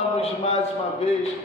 Vamos mais uma vez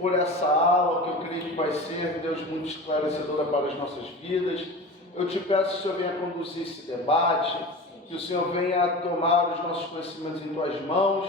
por essa aula que eu creio que vai ser, Deus, muito esclarecedora para as nossas vidas. Eu te peço que o Senhor venha conduzir esse debate, que o Senhor venha tomar os nossos conhecimentos em tuas mãos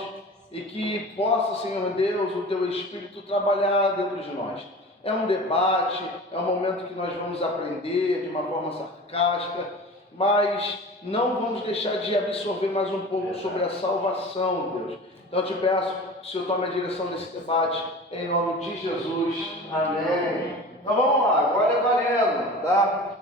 e que possa, Senhor Deus, o teu Espírito trabalhar dentro de nós. É um debate, é um momento que nós vamos aprender de uma forma sarcástica, mas não vamos deixar de absorver mais um pouco sobre a salvação, Deus. Então eu te peço que o Senhor tome a direção desse debate, em nome de Jesus. Amém. Então vamos lá, agora é valendo, tá?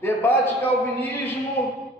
Debate calvinismo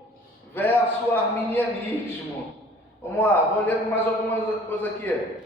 versus arminianismo. Vamos lá, vou ler mais algumas coisas aqui.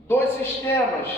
Dois sistemas.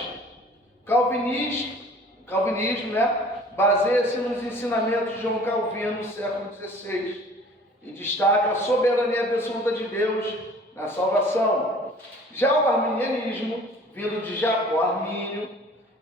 Calvinismo, né? Baseia-se nos ensinamentos de João Calvino, no século XVI, e destaca a soberania absoluta de Deus na salvação. Já o arminianismo, vindo de Jacó Armínio,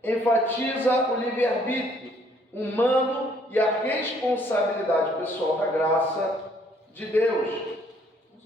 enfatiza o livre-arbítrio humano e a responsabilidade pessoal da graça de Deus.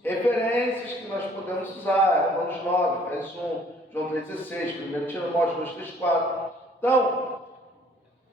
Referências que nós podemos usar: Romanos 9, Efésios 1, João 3,16, 1 Timóteo 2,3,4. Então,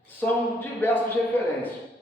são diversas referências.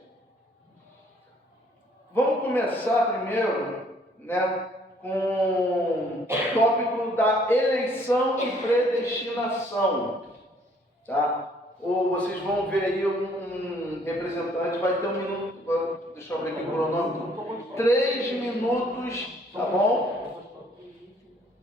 Vamos começar primeiro, né, com o tópico da eleição e predestinação, tá? Ou vocês vão ver aí um representante, vai ter um minuto, deixa eu abrir aqui o cronômetro, 3 minutos, tá bom?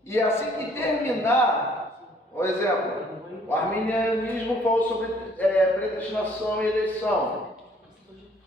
E assim que terminar, por exemplo, o arminianismo falou sobre predestinação e eleição.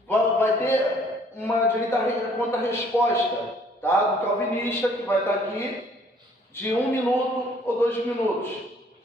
Vai ter uma direita contra-resposta, tá? Do calvinista, que vai estar aqui, de 1 minuto ou 2 minutos,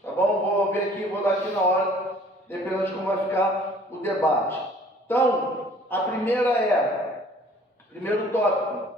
tá bom? Vou ver aqui, vou dar aqui na hora, dependendo de como vai ficar o debate. Então, a primeira primeiro tópico,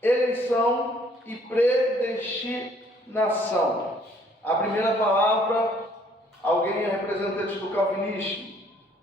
eleição e predestinação. A primeira palavra, alguém é representante do calvinismo?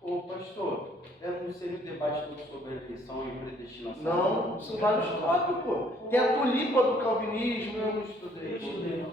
Ô pastor, não seria o debate todo sobre eleição e predestinação? Não, isso vai no tópico. Tem a tulipa do calvinismo. Eu não estudei.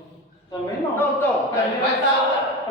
Também não. Não, então. Para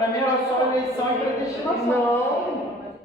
mim era só eleição e predestinação. Não.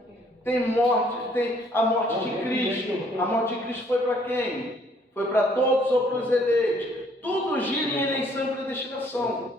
Tem morte, tem a morte de Cristo. A morte de Cristo foi para quem? Foi para todos ou para os eleitos? Tudo gira em eleição e predestinação.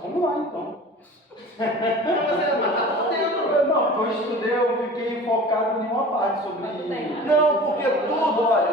Vamos lá então. Não, eu estudei, eu fiquei focado em uma parte sobre isso. Não, porque tudo, olha.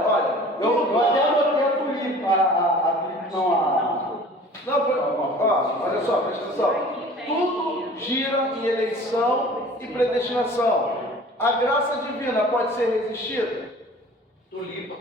Eu até anotei a tulipa, olha só, presta atenção. Tudo gira em eleição e predestinação. A graça divina pode ser resistida? Tulipa.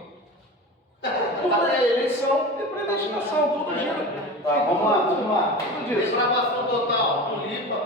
Tudo é eleição e predestinação, tudo gira. Tá, vamos lá. Tudo disso. Depravação total, tulipa.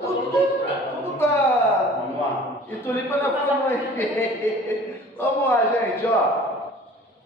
Tudo tá. Vamos lá. E tulipa não é forma aí. Vamos lá, gente, ó.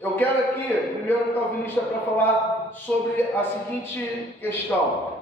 Eu quero aqui, primeiro calvinista, para falar sobre a seguinte questão.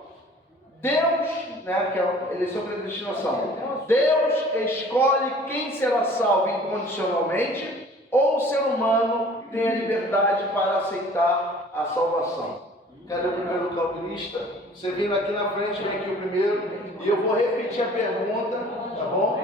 Deus, né, que é eleição e predestinação. Deus escolhe quem será salvo incondicionalmente, ou o ser humano tem a liberdade para aceitar a salvação. Cadê o primeiro calvinista? Você vem aqui na frente, vem aqui o primeiro, e eu vou repetir a pergunta, tá bom?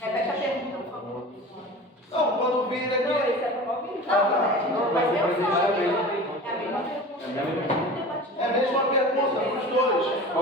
Repete a pergunta, por favor. Não, quando vir aqui. Não, esse é para o Calvino. Não, vai ser o salvo. É a mesma pergunta. É a mesma pergunta para os dois. Ó,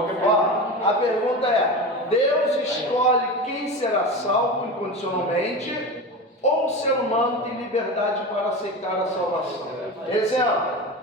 a pergunta é: Deus escolhe quem será salvo incondicionalmente, ou o ser humano tem liberdade para aceitar a salvação? Exemplo: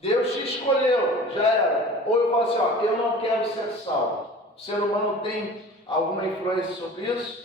Deus te escolheu, já era. Ou eu falo assim, ó, eu não quero ser salvo. O ser humano tem alguma influência sobre isso?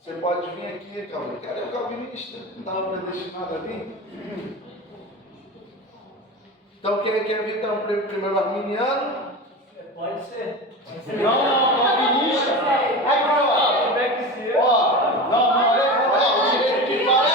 Você pode vir aqui, Calvin. Cadê o calvinista? Não estava predestinado a vir? Então quem quer vir então primeiro arminiano? Pode ser. Não, calvinista. O direito de fala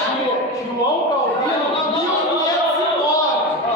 João Calvino, 1509.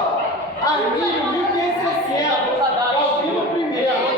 Armínio, 1560. Calvino primeiro.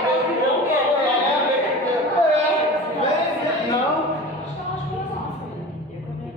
Não.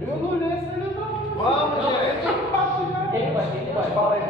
Eu não li esse livro. Vamos, gente. Fala aí.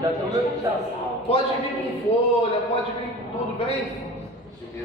Já tô meio chato. Pode vir com folha, pode vir com tudo, vem.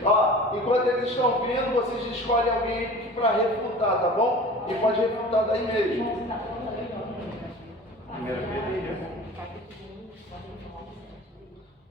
Ó, enquanto eles estão vindo, vocês escolhem alguém para refutar, tá bom? E pode refutar daí mesmo. Primeiro Pedro.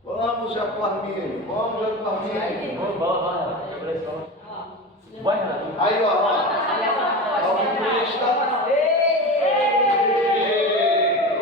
Vamos, Jacoarminho. Vamos, Jacoarminho. Vai, Renato. Aí, ó.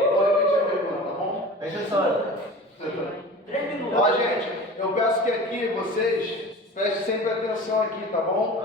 Vou repetir a pergunta, tá bom? Fecha essa hora. 3 minutos. Ó, gente, eu peço que aqui vocês prestem sempre atenção aqui, tá bom?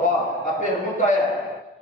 Ó, a pergunta é: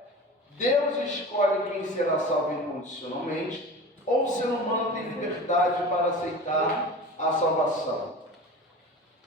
Deus escolhe quem será salvo incondicionalmente ou o ser humano tem liberdade para aceitar a salvação?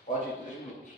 Pode ir 3 minutos.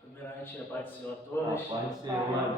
Primeiramente, a paz do Senhor a todos. Pode ser, mano.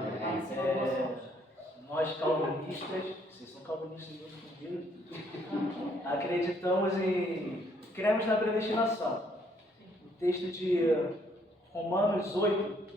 Nós calvinistas, vocês são calvinistas junto comigo, acreditamos cremos na predestinação. O texto de Romanos 8,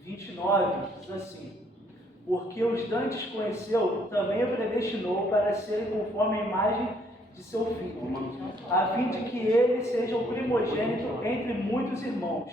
29 diz assim: porque os dantes conheceu, também o predestinou para serem conforme a imagem de seu filho, a fim de que ele seja o primogênito entre muitos irmãos.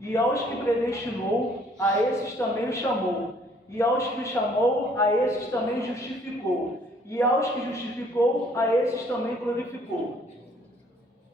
E aos que predestinou, a esses também o chamou. E aos que o chamou, a esses também justificou. E aos que justificou, a esses também glorificou.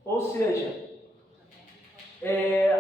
Ou seja,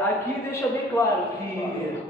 aqui deixa bem claro que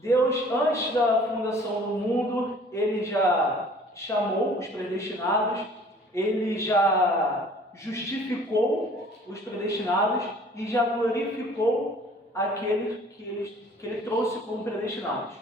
Deus, antes da fundação do mundo, Ele já chamou os predestinados, Ele já justificou os predestinados e já glorificou aqueles que Ele trouxe como predestinados.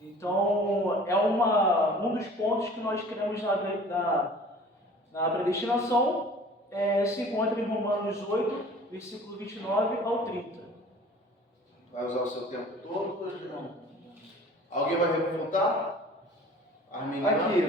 Então, é um dos pontos que nós cremos na predestinação, se encontra em Romanos 8, versículo 29 ao 30. Vai usar o seu tempo todo? Não. Alguém vai refutar? Arminiano? Aqui,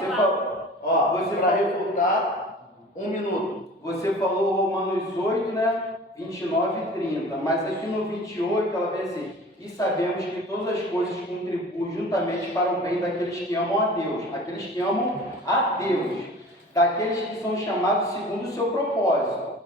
você falou. Ó, você vai refutar 1 minuto. Você falou Romanos 8, né? 29 e 30. Mas aqui no 28 ela vai assim: e sabemos que todas as coisas contribuem juntamente para o bem daqueles que amam a Deus. Aqueles que amam a Deus. Daqueles que são chamados segundo o seu propósito.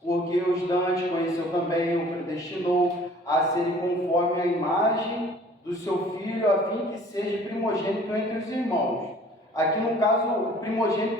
Porque os dantes conheceu também, o predestinou a serem conforme a imagem do seu filho, a fim que seja primogênito entre os irmãos. Aqui no caso, o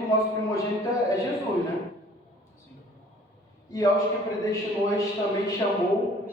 nosso primogênito é Jesus, né? Sim. E aos que predestinou, este também chamou.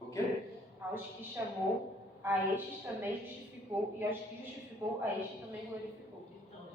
O quê? Aos que chamou, a estes também justificou, e aos que justificou, a estes também glorificou.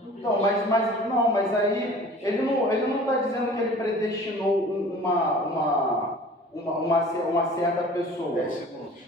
Então, mas aí ele não está dizendo que ele predestinou uma certa pessoa. 10 segundos.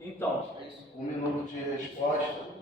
Então, 1 minuto de resposta.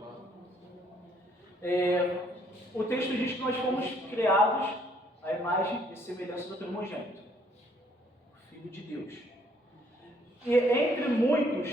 o texto diz que nós fomos criados à imagem e semelhança do primogênito, o Filho de Deus. E entre muitos,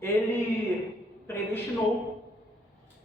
ele predestinou.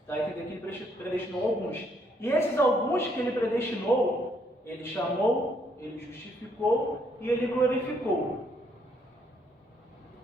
Dá a entender que ele predestinou alguns. E esses alguns que ele predestinou, ele chamou, ele justificou e ele glorificou.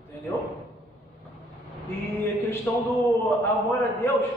Entendeu? E a questão do amor a Deus,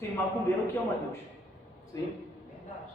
tem macumbeiro que ama a Deus. Sim. Verdade.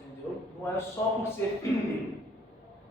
Entendeu? Não é só por ser filho dele.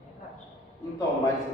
Verdade. Então, mas aí.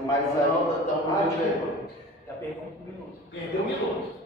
Já perdeu 1 minuto. Perdeu 1 minuto.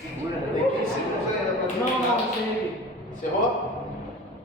Segura, né? Tem 15 segundos ainda pra Não, sei. Encerrou?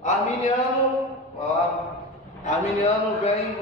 Arminiano, ó lá. Arminiano vem.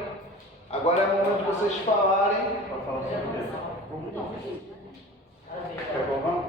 Agora é o momento de vocês falarem. Para falar sobre ele. Quer provar?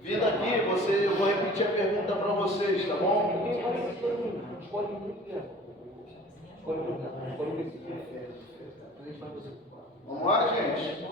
Vindo aqui, eu vou repetir a pergunta para vocês, tá bom? Vamos lá, gente?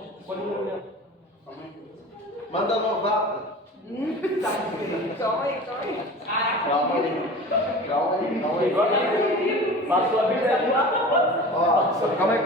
Manda novata. Calma aí. Calma aí. Passou a Bíblia ali. Ó, calma aí.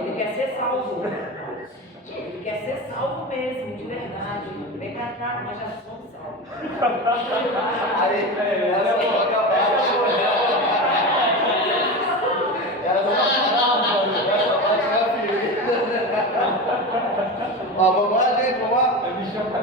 Ele quer ser salvo. Ele quer ser salvo mesmo, de verdade. Vem pra cá, nós já somos salvos. Aí, essa é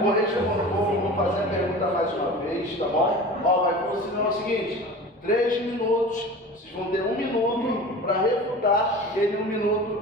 Vou fazer a pergunta mais uma vez, tá bom? Ó, vai funcionar o seguinte: 3 minutos, vocês vão ter 1 minuto para refutar e 1 minuto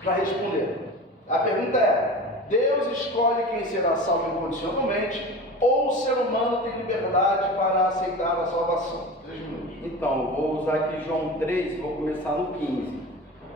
para responder. A pergunta é: Deus escolhe quem será salvo incondicionalmente ou o ser humano tem liberdade para aceitar a salvação? 3 minutos. Então, eu vou usar aqui João 3 e vou começar no 15.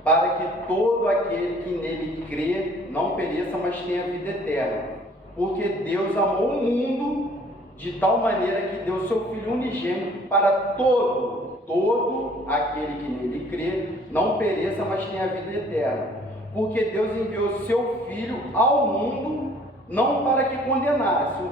Para que todo aquele que nele crê não pereça, mas tenha vida eterna. Porque Deus amou o mundo de tal maneira que deu seu Filho unigênito para todo aquele que nele crê não pereça, mas tenha vida eterna. Porque Deus enviou seu Filho ao mundo não para que condenasse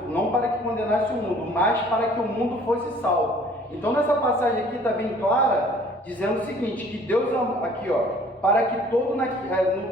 o mundo, mas para que o mundo fosse salvo. Então nessa passagem aqui está bem clara, dizendo o seguinte, que Deus amou, aqui ó, para que todo, no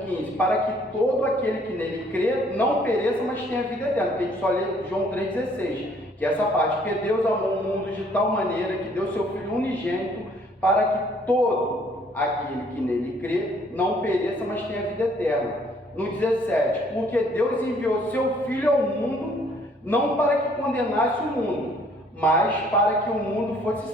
15, para que todo aquele que nele crê não pereça, mas tenha vida eterna, porque a gente só lê João 3,16, que é essa parte, porque Deus amou o mundo de tal maneira que deu seu Filho unigênito, para que todo aquele que nele crê não pereça, mas tenha vida eterna. No 17, porque Deus enviou seu Filho ao mundo, não para que condenasse o mundo, mas para que o mundo fosse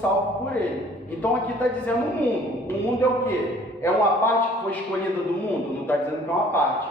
salvo por ele. Então aqui está dizendo o mundo. O mundo é o quê? É uma parte que foi escolhida do mundo? Não está dizendo que é uma parte.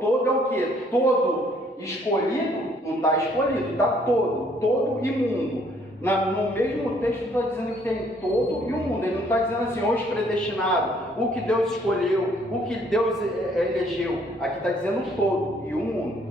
Todo é o quê? Todo escolhido? Não está escolhido, está todo imundo. No mesmo texto está dizendo que tem todo e o mundo. Ele não está dizendo assim, os predestinados, o que Deus escolheu, o que Deus elegeu. Aqui está dizendo todo e o mundo.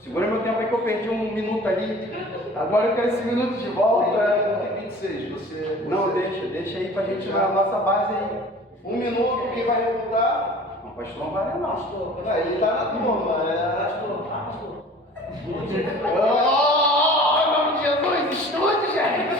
Segura meu tempo aí que eu perdi 1 minuto ali. Agora eu quero esse minuto de volta. Tem 26, você... Não, deixa aí pra gente na nossa base aí. 1 minuto, quem vai refutar? Não, pastor não vale não. Pastor, Ele está na turma, pastor. Oh, em nome de Jesus, estude, gente!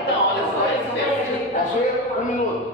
Então, olha só, esse versículo 1 minuto.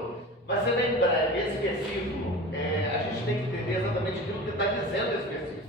vai ser bem breve. Esse versículo, a gente tem que entender exatamente aquilo que está dizendo esse versículo.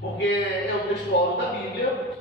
Porque é o textual da Bíblia,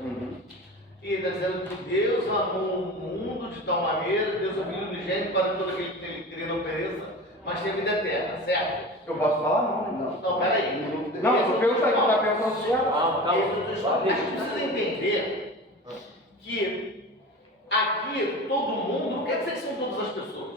e está dizendo que Deus amou o mundo de tal maneira, Deus é o Filho unigênito para que todo aquele que nele crê não pereça, mas tenha vida eterna, certo? Eu posso falar? Não. Não, peraí. Não, eu tô perguntando, tá perguntando se A gente precisa entender que aqui todo mundo não quer dizer que são todas as pessoas.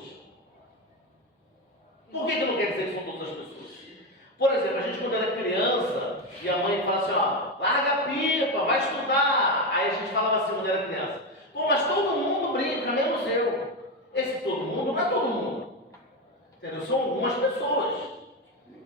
Por que não quer dizer que são todas as pessoas? Por exemplo, a gente quando era criança e a mãe fala assim, ó, larga a pipa, vai estudar. Aí a gente falava assim quando era criança, pô, mas todo mundo brinca, menos eu. Esse todo mundo não é todo mundo. Entendeu? São algumas pessoas.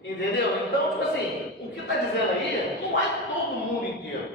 Entendeu? Então, tipo assim, o que está dizendo aí não é todo mundo inteiro.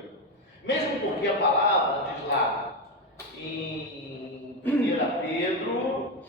Mesmo porque a palavra diz lá em 1 Pedro.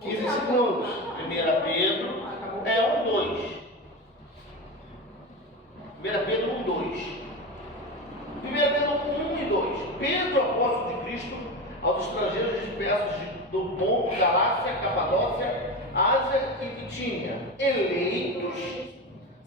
15 segundos. 1 Pedro 1:2. 1 Pedro 1:2. 1 Pedro 1 e 2. Pedro, apóstolo de Cristo, aos estrangeiros dispersos do Ponto, Galácia, Capadócia, Ásia e Bitínia, eleitos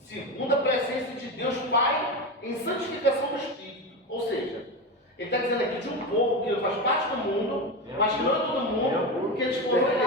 segundo a presença de Deus Pai em santificação do Espírito. Ou seja, ele está dizendo aqui de um povo que faz parte do mundo, mas que não é todo mundo, porque eles foram eleitos.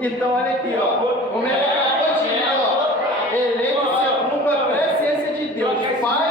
Então, olha aqui, ó. Como é que acabou de dizer, ó. Eleito segundo a presciência de Deus, Pai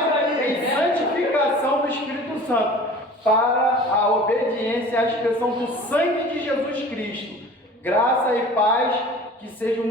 em santificação do Espírito Santo, para a obediência à expressão do sangue de Jesus Cristo. Graça e paz que sejam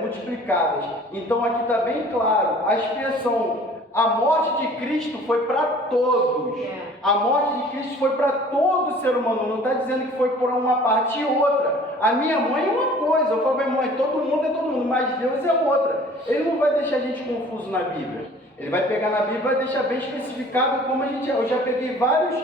multiplicadas. Então, aqui está bem claro, a expressão, a morte de Cristo foi para todos. A morte de Cristo foi para todo ser humano. Não está dizendo que foi por uma parte e outra. A minha mãe é uma coisa. Eu falo, minha mãe, todo mundo é todo mundo, mas Deus é outra. Ele não vai deixar a gente confuso na Bíblia. Ele vai pegar na Bíblia e vai deixar bem especificado como a gente é. Eu já peguei vários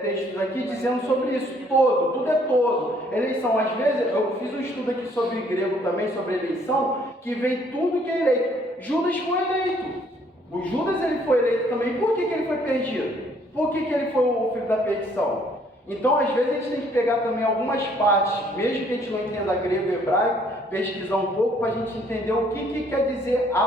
textos aqui dizendo sobre isso. Tudo é todo. Eleição, às vezes, eu fiz um estudo aqui sobre grego também, sobre eleição, que vem tudo que é eleito. Judas foi eleito. O Judas ele foi eleito também. Por que ele foi perdido? Por que ele foi o filho da perdição? Então, às vezes, a gente tem que pegar também algumas partes, mesmo que a gente não entenda grego e hebraico, pesquisar um pouco para a gente entender o que quer dizer a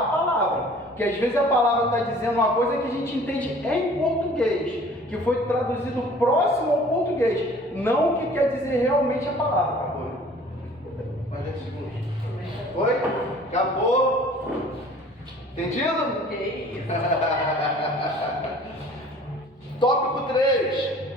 palavra. Porque às vezes a palavra está dizendo uma coisa que a gente entende em português, que foi traduzido próximo ao português, não o que quer dizer realmente a palavra. Mais 10 segundos. Foi? Acabou? Entendido? Que isso? Tópico 3.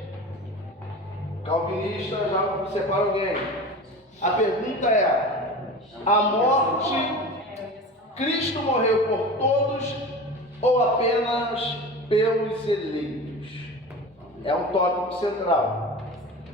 Calvinista, já separa alguém. A pergunta é: a morte, Cristo morreu por todos ou apenas pelos eleitos? É um tópico central.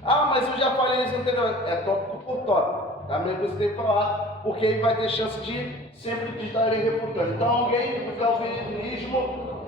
Ah, mas eu já falei isso anteriormente. É tópico por tópico. A mesma coisa que tem que falar, porque aí vai ter chance de sempre de estarem refutando. Então, alguém do calvinismo,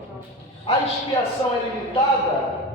a expiação é limitada?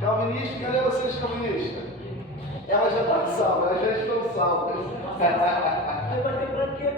Calvinista, cadê vocês, calvinistas? Ela já está salva, elas já estão salvas. Debater pra quê?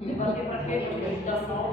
Debater pra quê? Porque a gente está salvo.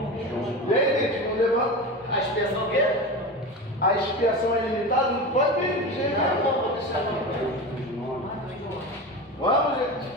Vem, gente, vamos levar. A expiação o quê? A expiação é limitada? Não pode vir, gente. Vamos, gente.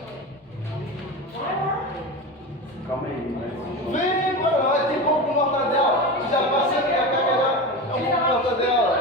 Calma aí, Vem, vai ter pão com mortadela. Já passei aqui, a câmera é um pão com mortadela.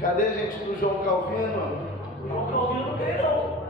Cadê a gente do João Calvino? O João Calvino não veio, não.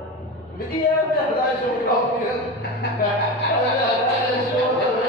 E é verdade, João Calvino. É verdade, João Calvino.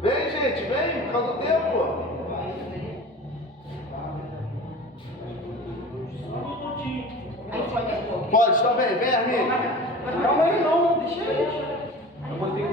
Vem, gente, vem, por causa do tempo. A gente pode ir. Pode, tá bem, vem, amigo. Calma aí, não, deixa ele. Não, pode vir.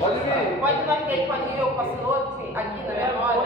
Pode vir. Pode ir naquele, pode ir, eu posso ir no outro, aqui na minha hora.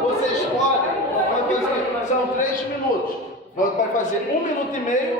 Você escolhe, vai fazer, são 3 minutos. Você pode fazer 1 minuto e meio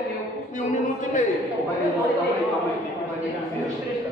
e 1 minuto e meio.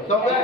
Então, vem.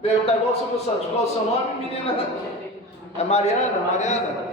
Perguntar igual o Silvio Santos, qual é o seu nome, menina? É Mariana? Mariana?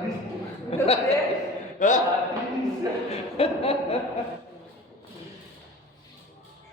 Hã?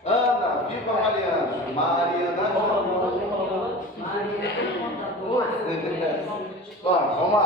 Ana, viva Mariana. Mariana. Vamos lá.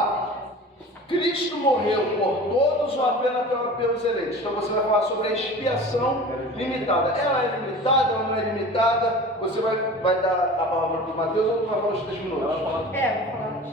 Cristo morreu por todos ou apenas pelos eleitos? Então você vai falar sobre a expiação limitada. Ela é limitada, ela não é limitada? Você vai dar a palavra para o Mateus ou tu vai falar os 3 minutos? Vou falar os 3 minutos.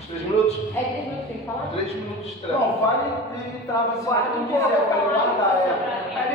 Os 3 minutos? É 3 minutos, tem que falar? 3 minutos de treva. Não, fale e trava se você não quiser, eu falei, guarda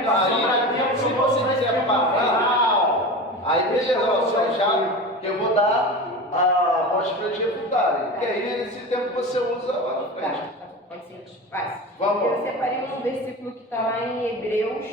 Aí, se você quiser parar, aí beleza, ó, já que eu vou dar a voz para eles refutarem. Porque aí nesse tempo você usa lá na frente. Tá, pode ser. Vai. Vamos. Eu separei um versículo que está lá em Hebreus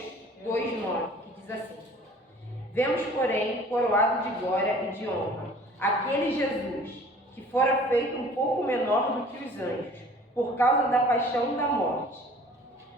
2:9, que diz assim: Vemos, porém, coroado de glória e de honra, aquele Jesus, que fora feito um pouco menor do que os anjos, por causa da paixão e da morte,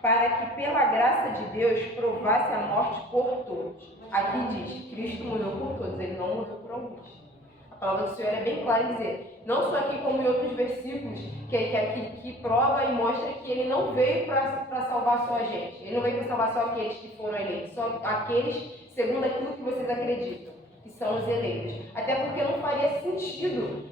para que pela graça de Deus provasse a morte por todos. Aqui diz, Cristo morreu por todos, ele não morreu por alguns. A palavra do Senhor é bem clara em dizer, não só aqui como em outros versículos, que prova e mostra que ele não veio para salvar só a gente. Ele não veio para salvar só aqueles que foram eleitos, só aqueles segundo aquilo que vocês acreditam, que são os eleitos. Até porque não faria sentido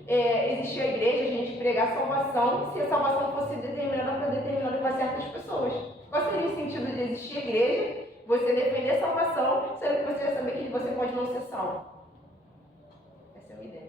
existir a igreja, a gente pregar salvação, se a salvação fosse determinada para certas pessoas. Qual seria o sentido de existir a igreja, você defender a salvação, sendo que você já sabe que você pode não ser salvo? Essa é a ideia.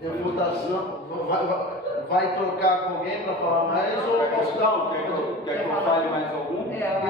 Refutação, vai trocar com alguém para falar mais ou posso dar? Quer que eu fale mais algum?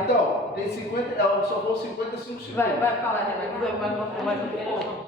Então, tem 50, ela só falou 55 segundos. Vai falar, né? Mais um pouco.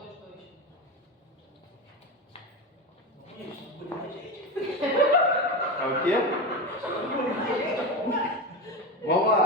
É o quê? Vamos lá.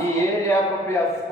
E ele é apropriação,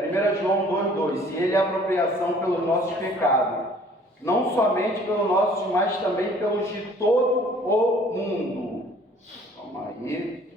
1 João 2,2, e ele é apropriação pelos nossos pecados, não somente pelos nossos, mas também pelos de todo o mundo. Calma aí.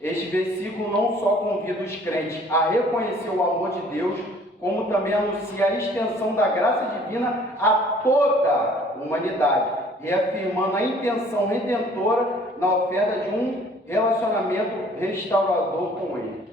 Este versículo não só convida os crentes a reconhecer o amor de Deus, como também anuncia a extensão da graça divina a toda a humanidade, reafirmando a intenção redentora na oferta de um relacionamento restaurador com Ele.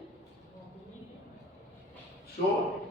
Show?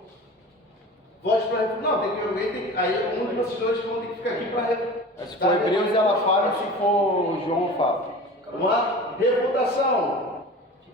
Voz para refutar. Não, tem que. Aí um de vocês dois vão ter que ficar aqui para. Se for Hebreus, ela fala, se for João, fala. Vamos lá? Refutação.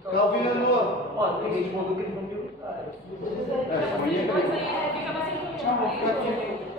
Calvino. Ó, tem gente que mandou que eles não viram, cara.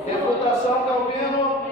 Refutação, Calvino.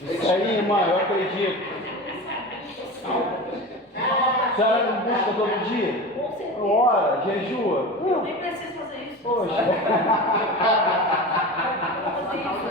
Isso aí, irmão, eu acredito. Você não busca todo dia? Ora, jejua. Eu nem preciso fazer isso. Poxa.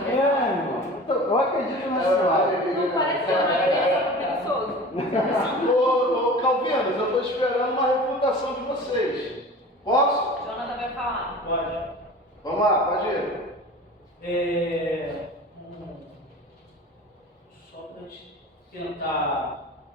Irmão. Eu acredito na senhora. Não parece que é uma preguiçoso. Ô, Calvinos, eu estou esperando uma refutação de vocês. Posso? Jonathan vai falar. Pode. Vamos lá, pode ir. Só para a gente tentar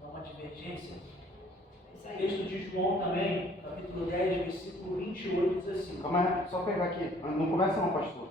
dar uma divergência, o texto de João também, capítulo 10, versículo 28, diz assim. Calma aí, só pegar aqui. Não começa não, pastor.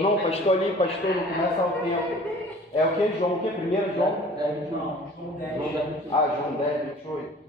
Não, pastor ali, pastor, não começa ao tempo. É o que, João? O que? Primeiro João? Não, João 10. Ah, João 10, 28.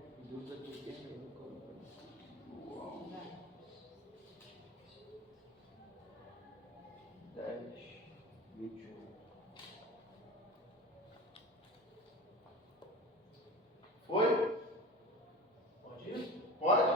Foi? Pode ir? Pode?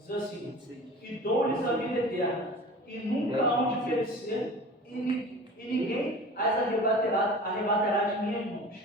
Diz assim: e dou-lhes a vida eterna, e nunca hão de perecer, e ninguém as arrebatará de minhas mãos.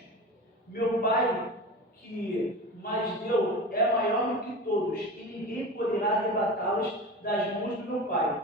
Meu Pai, que mais deu, é maior do que todos, e ninguém poderá arrebatá-los das mãos do meu Pai.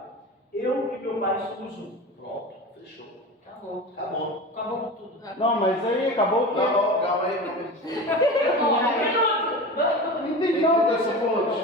Eu e meu Pai somos um. Pronto, fechou. Acabou. Acabou. Acabou com tudo. Não, mas aí acabou o tempo. Calma aí. Não entendi Tem nada 30 dessa segundos.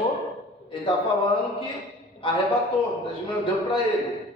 Ele está falando que arrebatou, das mãos, deu para ele.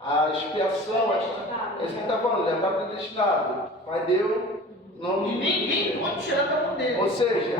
A expiação, é isso que ele está falando, já está predestinado. Pai deu, não E ninguém pode tirar da mão dele. Ou seja,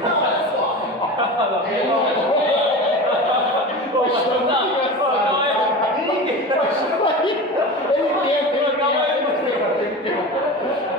Não, olha só.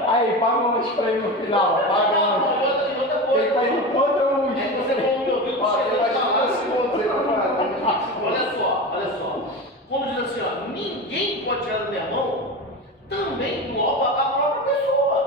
Aí, paga um lanche pra ele no final. Paga um lanche. Ele tá indo contra o Você falou meu ouvido, olha só. Quando diz assim, ó, ninguém pode tirar da minha mão, também engloba a própria pessoa.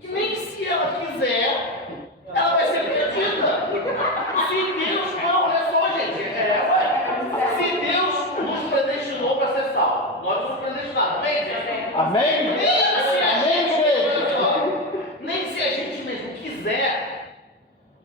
Que nem se ela quiser, ela vai ser perdida. Se Deus, não, olha só, gente, se Deus nos predestinou para ser salvo, nós somos predestinados, amém, gente? Amém? Nem se a gente mesmo quiser,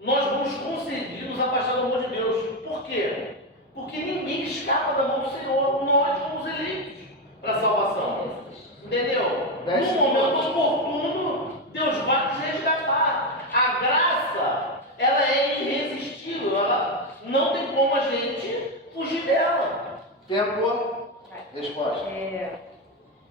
nós vamos conseguir nos afastar do amor de Deus. Por quê? Porque ninguém escapa da mão do Senhor. Nós somos eleitos para a salvação. Entendeu? No momento oportuno, Deus vai nos resgatar. A graça, ela é irresistível. Ela não tem como a gente fugir dela. tempo, resposta.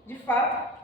De fato,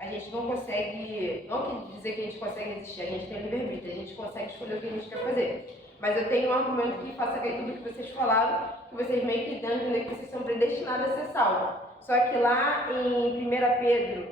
a gente não consegue, não quer dizer que a gente consegue resistir, a gente tem livre-arbítrio, a gente consegue escolher o que a gente quer fazer. Mas eu tenho um argumento que faça cair tudo que vocês falaram, que vocês meio que dão a entender que vocês são predestinados a ser salvos. Só que lá em 1 Pedro,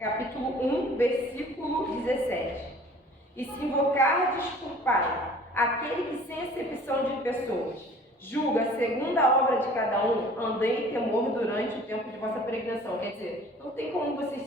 capítulo 1, versículo 17. E se invocardes por Pai, aquele que sem acepção de pessoas, julga segundo a obra de cada um, andei em temor durante o tempo de vossa peregrinação. Quer dizer, não tem como vocês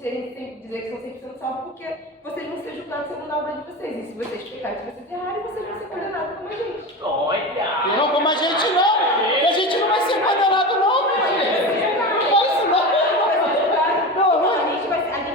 dizer que são 100% salvos, porque vocês vão ser julgados segundo a obra de vocês. E se vocês pecarem, se vocês errarem, vocês vão ser condenados como a gente. Olha! Não como a gente não. E a gente não vai ser condenado não, meu filho. Não faz isso não.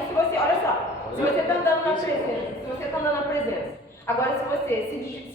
Se você, olha só, se você está andando na presença, agora se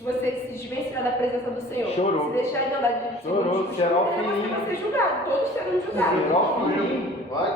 você se desvencilhar da presença do Senhor, Chorou. se deixar de andar de Chorou, será o fim. você vai ser julgado, todos serão julgados. Será o fim. Vai.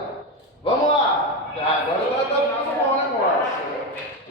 Vamos lá. Agora tá ficando bom o negócio.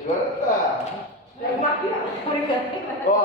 Agora tá. Ó,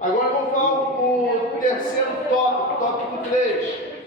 agora vamos falar o terceiro tópico 3.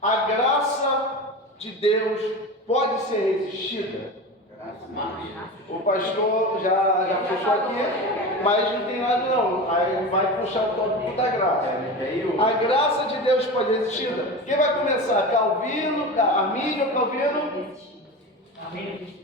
A graça de Deus pode ser resistida? O pastor já puxou aqui, mas não tem nada não. Aí vai puxar o tópico da graça. A graça de Deus pode ser resistida? Quem vai começar? Calvino, Armínio ou Calvino? Amém.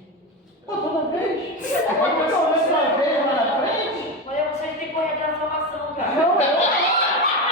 Pô, toda vez. Vai começar uma vez lá na frente? Mas vocês têm que correr atrás da salvação, cara. Não, não.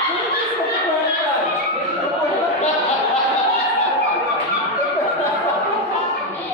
Tudo isso que eu correr atrás.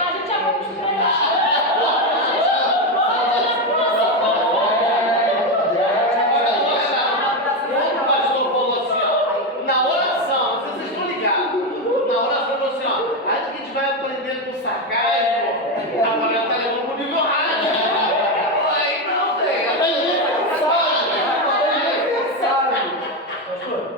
A gente já vamos esperar.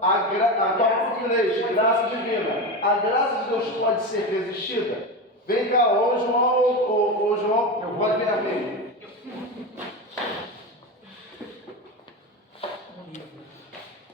tópico 3, graça divina. A graça de Deus pode ser resistida? Vem cá, ô João, pode vir a mim.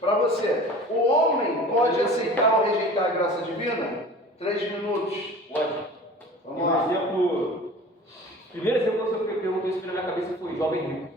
Para você, o homem pode aceitar ou rejeitar a graça divina? 3 minutos. Pode. Vamos lá. O primeiro exemplo que você perguntou isso na minha cabeça foi o jovem rico.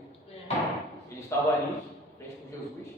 Ele estava ali, frente com Jesus.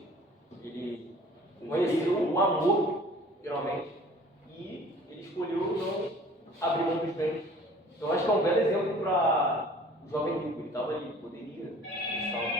Ele conheceu o amor, geralmente, e ele escolheu não abrir mão dos bens. Então, acho que é um belo exemplo para o jovem rico. Ele estava ali, poderia ser salvo.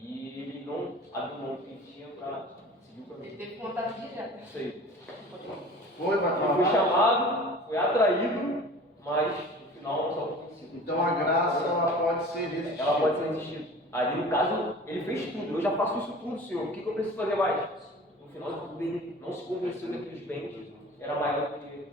E ele não abriu mão do que ele tinha para seguir o caminho. Ele teve contato direto. Isso aí. Foi, vai Ele foi chamado, foi atraído, mas no final não salvou conhecido. Então a graça ela pode ser resistida. Ela pode ser resistida. Ali no caso, ele fez tudo. Eu já faço isso tudo, Senhor. O que eu preciso fazer mais? No final de tudo, ele não se convenceu daqueles bens. Era maior do que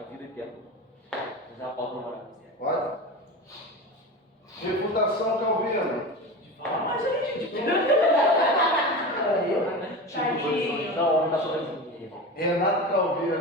a vida eterna. Mas é uma pauta moral. Pode? Reputação, Calvino. Fala mais aí, gente. Tadinho. Não, tá falando assim. Renato Calvino.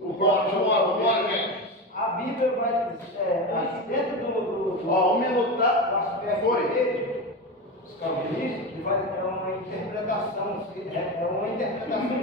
O próprio, vamos gente. A Bíblia vai dizer, dentro do Ó, um minuto, tá? aspecto Foi. dele, os calvinistas, que é uma interpretação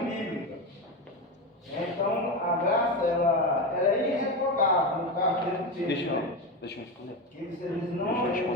bíblica. Então, a graça, ela é irrevogável, no caso dentro deles. Deixa eu responder. Que eles não aceitam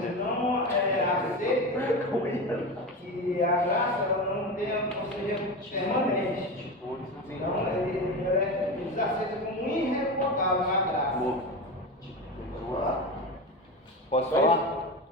que a graça ela não seja permanente. Então, eles aceitam como irrevogável a graça. Vamos lá. Posso falar?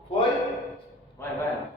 Foi? Vai.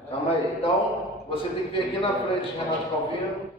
Calma aí. Então, você tem que vir aqui na frente, Renato Calvino.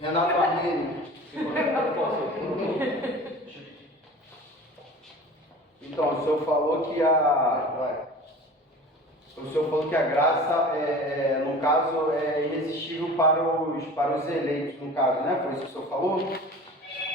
Renato Armini. Então, o senhor falou que a graça, no caso, é irresistível para os eleitos, no caso, né? Foi isso que o senhor falou?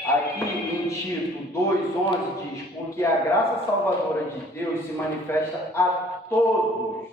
Aqui em Tito 2,11 diz: porque a graça salvadora de Deus se manifesta a todos.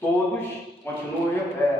Todos, continua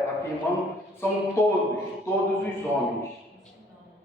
afirmando, são todos os homens,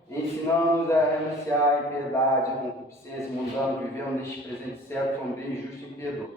ensinando-nos a renunciar à impiedade, à concupiscência mundana, vivendo neste presente certo, sombrio, justo e impiedoso.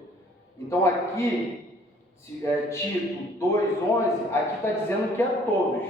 Então aqui, Tito 2,11, aqui está dizendo que é todos.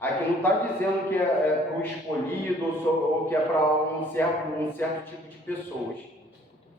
Aqui não está dizendo que é para o escolhido ou que é para um certo tipo de pessoas.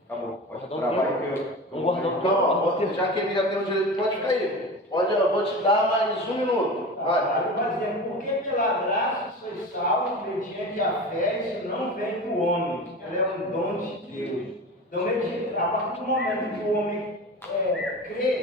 Tá bom, pode travar aí. Então, já que ele já tem o direito, pode ficar aí. Eu vou te dar mais 1 minuto. Vai. Vai dizer, porque pela graça sois salvos mediante a fé, isso não vem do homem, ela é um dom de Deus. Então, a partir do momento que o homem crê,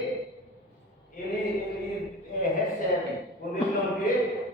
ele recebe. Quando ele não crê,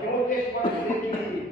tem um texto que vai dizer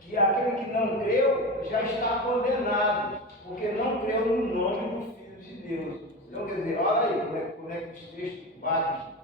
que aquele que não creu já está condenado, porque não creu no nome do Filho de Deus. Então, quer dizer, olha aí como é que os textos batem.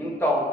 Então,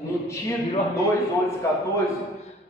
no Tito 2:11, 14,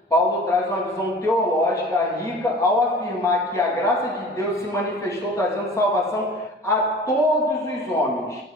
Paulo traz uma visão teológica rica ao afirmar que a graça de Deus se manifestou trazendo salvação a todos os homens.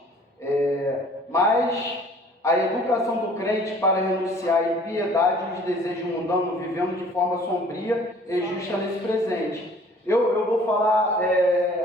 Mas a educação do crente para renunciar à impiedade e os desejos mundanos, vivendo de forma sombria e justa nesse presente. Eu vou falar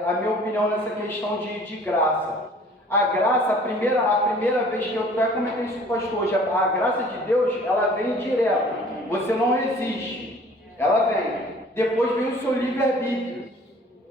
a minha opinião nessa questão de graça. A graça, a primeira vez que eu até comentei isso com o pastor hoje, a graça de Deus, ela vem direto. Você não resiste. Ela vem. Depois vem o seu livre-arbítrio.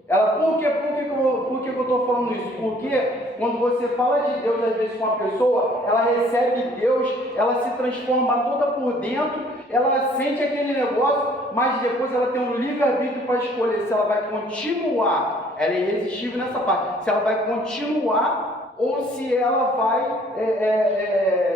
Por que eu estou falando isso? Porque quando você fala de Deus, às vezes, com uma pessoa, ela recebe Deus, ela se transforma toda por dentro, ela sente aquele negócio, mas depois ela tem um livre-arbítrio para escolher se ela vai continuar. Ela é irresistível nessa parte. Se ela vai continuar ou se ela vai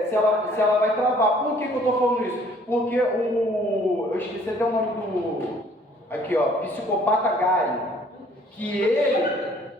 se ela vai travar. Por que eu estou falando isso? Porque eu esqueci até o nome do psicopata Gary,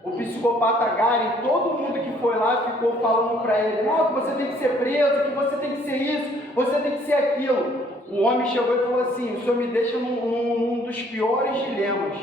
o psicopata Gary, todo mundo que foi lá ficou falando para ele: não, que você tem que ser preso, que você tem que ser isso, você tem que ser aquilo. O homem chegou e falou assim: o senhor me deixa num dos piores dilemas.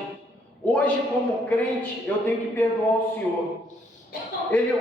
Hoje, como crente, eu tenho que perdoar o senhor.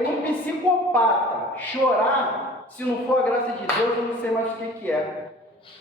Um psicopata chorar Se não for a graça de Deus, eu não sei mais o que é.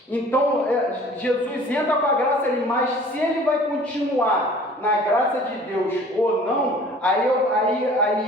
Então, Jesus entra com a graça ali, mas se ele vai continuar na graça de Deus ou não, aí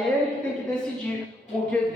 ele que tem que decidir. Porque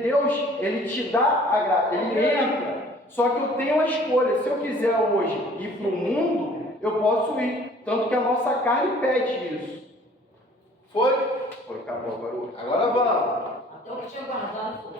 Deus, ele te dá a graça, ele entra. Só que eu tenho a escolha. Se eu quiser hoje ir para o mundo, eu posso ir. Tanto que a nossa carne pede isso. Foi? Foi, acabou. Agora vamos. Até o que tinha guardado foi.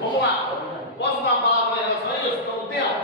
Vamos lá. Posso dar uma palavra em relação a isso? Estão no tempo?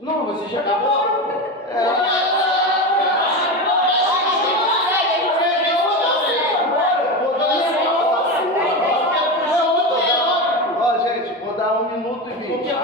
Não, você já Acabou? Ó, gente, vou dar 1 minuto e 20.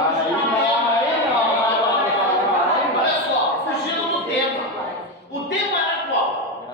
Olha só, fugindo do tema. O tema era qual?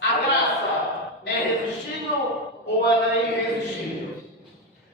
A graça é resistível ou ela é irresistível?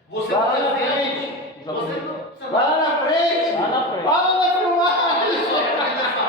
Você Vai não lá na defende. Você não. Vai lá na frente! Lá na frente. Fala na filmagem! Olha só, presta atenção.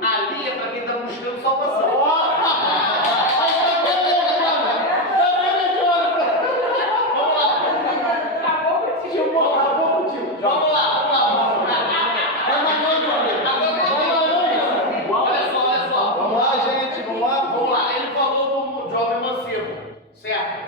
Ali é para quem está buscando salvação. Acabou pra ti. Vamos lá. Olha só. Vamos lá, gente, vamos lá. Vamos lá. Ele falou do jovem mancebo, certo?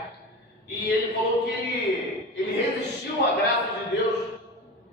E ele falou que ele resistiu à graça de Deus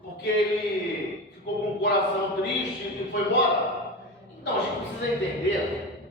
porque ele ficou com o coração triste e foi embora. Então a gente precisa entender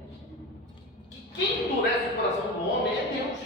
que quem endurece o coração do homem é Deus.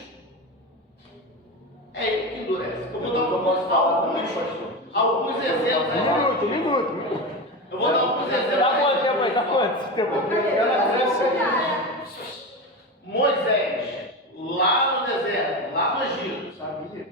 É ele que endurece. Eu vou dar alguns exemplos. Eu vou dar alguns exemplos. Tá quanto tempo aí? Tá quanto tempo? Moisés, lá no deserto, lá no Egito,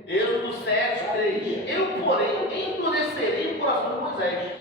Êxodo 7:3. Eu, porém, endurecerei o coração de Moisés.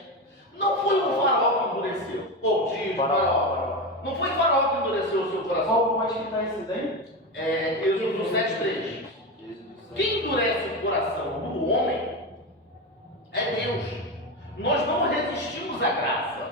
Não foi o faraó que endureceu. Ou diz faraó. Não foi faraó que endureceu o seu coração. Qual pode que está esse daí? Êxodo 7:3. Quem endurece o coração do homem é Deus. Nós não resistimos à graça.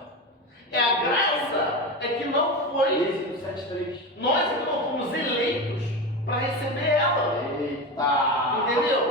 A graça é que não foi. Êxodo 7:3. Nós que não fomos eleitos para receber ela. Eita! Entendeu?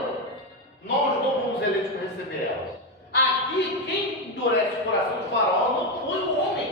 Nós não fomos eleitos para receber ela. Aqui, quem endurece o coração do faraó não foi o homem.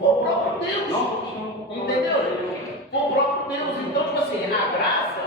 Foi o próprio Deus. Entendeu? Foi o próprio Deus. Então, tipo assim, a graça,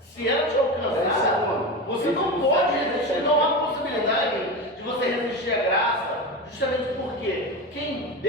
se ela te alcançar, você não pode resistir. Não há possibilidade de você resistir à graça. Justamente porque quem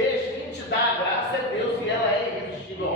te dá a graça é Deus e ela é irresistível.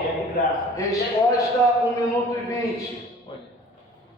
Resposta 1 minuto e 20.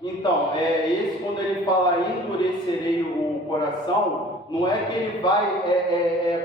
Então, esse quando ele fala endurecerei o coração, não é que ele vai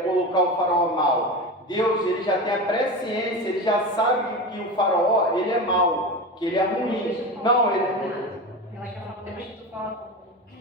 colocar o faraó mal. Deus, ele já tem a presciência, ele já sabe que o faraó, ele é mau, que ele é ruim. Não, ele Depois que tu fala.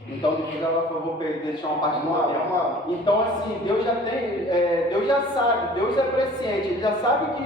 Então, depois ela vou deixar uma parte do tema. Então, assim, Deus já tem, Deus já sabe, Deus é presciente, ele já sabe que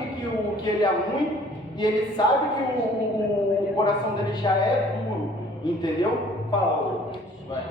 ele é ruim e ele sabe que o coração dele já é duro, entendeu? Fala, vai.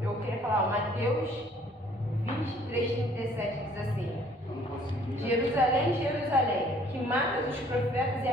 Eu queria falar, Mateus 23:37 diz assim: Eu não consegui. Jerusalém, Jerusalém, que matas os profetas e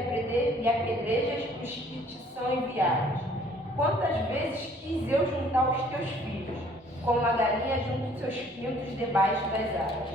apedrejas os que te são enviados. Quantas vezes quis eu juntar os teus filhos, como a galinha junta os seus pintos debaixo das asas.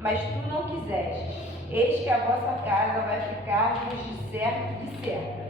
Mas tu não quiseste. Eis que a vossa casa vai ficar-vos de certo e certa.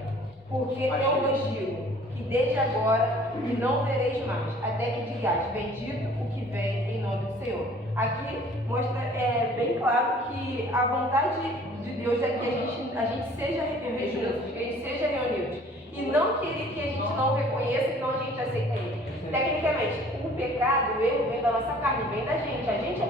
Porque eu vos digo que desde agora e não vereis mais, até que digais, bendito o que vem em nome do Senhor. Aqui mostra bem claro que a vontade de Deus é que a gente seja juntos, que a gente seja reunidos. E não querer que a gente não reconheça, que não a gente aceite ele. Tecnicamente, o pecado, o erro vem da nossa carne, vem da gente. A gente é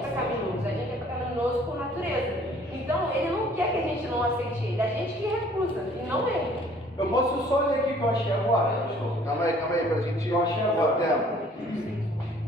pecaminoso por natureza. Então, ele não quer que a gente não aceite ele, a gente que recusa, e não ele. Eu posso só ler aqui que eu achei agora? Calma aí, pra gente Eu achei dar agora. tempo.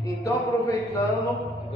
Então, aproveitando,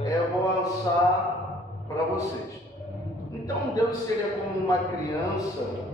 eu vou lançar para vocês. Então, Deus seria como uma criança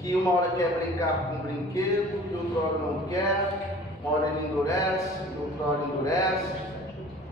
que uma hora quer brincar com um brinquedo, e outra hora não quer, uma hora ele endurece, e outra hora endurece.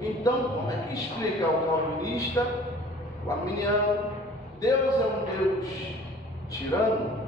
Então, como é que explica o calvinista, o arminiano? Deus é um Deus tirano?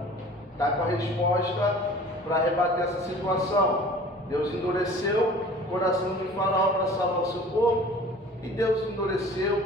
Está com a resposta para rebater essa situação. Deus endureceu o coração de Faraó para salvar o seu povo, e Deus endureceu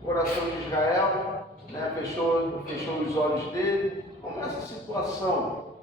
o coração de Israel, né? fechou os olhos dele. Como é essa situação?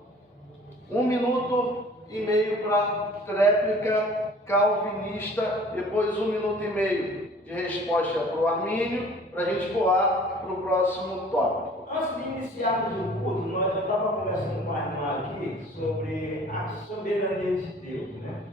1 minuto e meio para tréplica calvinista, depois 1 minuto e meio de resposta para o Armínio, para a gente pular para o próximo tópico. Antes de iniciarmos o culto, nós já estávamos conversando com a irmã aqui sobre a soberania de Deus, né?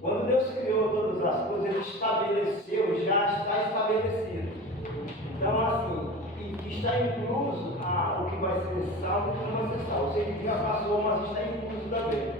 Quando Deus criou todas as coisas, Ele estabeleceu, já está estabelecido. Então, assim, e está incluso o que vai ser salvo e o que não vai ser salvo. Ou seja, que já passou, mas está incluso também.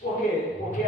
Por quê? Porque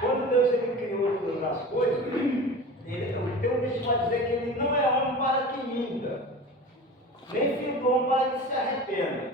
quando Deus criou todas as coisas, o teu texto vai dizer que Ele não é homem para que minta, nem filho do homem para que se arrependa.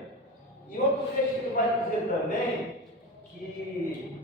E outro texto que vai dizer também que...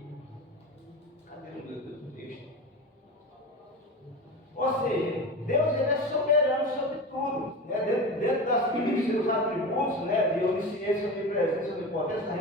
Cadê o meu texto? Ou seja, Deus ele é soberano sobre tudo. Né? Dentro dos seus atributos, né? De onisciência, onipresença, onipotência, a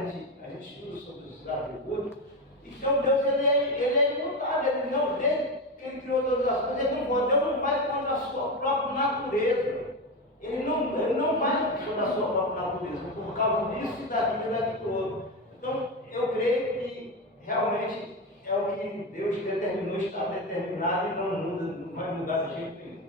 gente estuda sobre os atributos. Então Deus ele é imutável. Desde que Ele criou todas as coisas, Deus não vai contra a sua própria natureza. Ele não vai contra a sua própria natureza, por causa disso e daquilo outro. Então, eu creio que realmente é o que Deus determinou, está determinado e não muda, não vai mudar de jeito nenhum.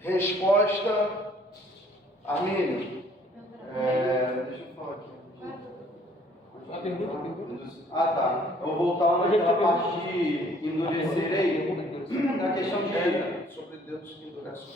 Resposta, Armínio. Deixa eu falar aqui. A pergunta. Tá. Eu vou voltar lá naquela parte de endurecerei. Na questão de... Sobre Deus que endurece o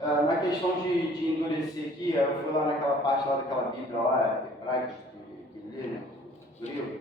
coração. Na questão de endurecer aqui, eu fui lá naquela parte lá daquela Bíblia lá, hebraica, que lê, né? Do livro.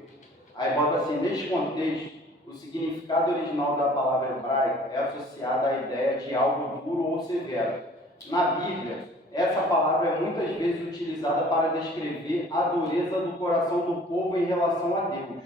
Aí bota assim, neste contexto, o significado original da palavra hebraica é associado à ideia de algo duro ou severo. Na Bíblia, essa palavra é muitas vezes utilizada para descrever a dureza do coração do povo em relação a Deus.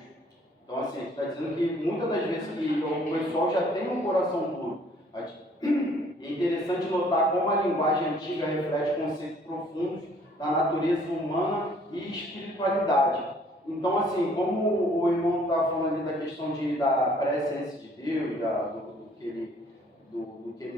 Então assim, está dizendo que muitas das vezes que o pessoal já tem um coração duro. É interessante notar como a linguagem antiga reflete conceitos profundos da natureza humana e espiritualidade. Então, assim, como o irmão está falando ali da questão da pré-essência de Deus, do que ele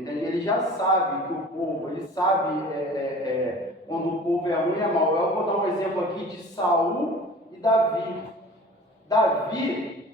entende, ele já sabe que o povo, ele sabe quando o povo é ruim e é mau. Eu vou dar um exemplo aqui de Saul e Davi. Davi,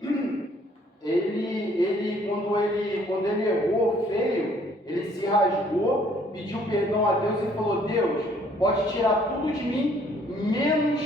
quando ele errou feio, ele se rasgou, pediu perdão a Deus e falou: Deus, pode tirar tudo de mim, menos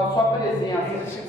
a sua presença.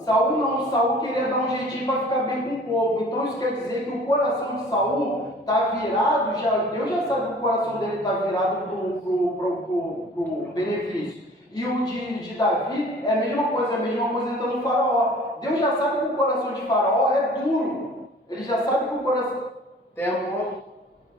Saul queria dar um jeitinho para ficar bem com o povo. Então isso quer dizer que o coração de Saul está virado, Deus já sabe que o coração dele está virado para o benefício. E o de Davi é a mesma coisa entrando no Faraó. Deus já sabe que o coração de Faraó é duro. Ele já sabe que o coração... Tempo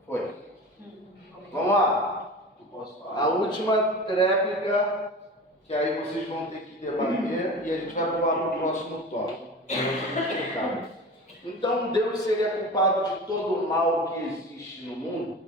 foi. Vamos lá. A última tréplica, que aí vocês vão ter que debater, e a gente vai pular para o próximo tópico. Então, Deus seria culpado de todo o mal que existe no mundo?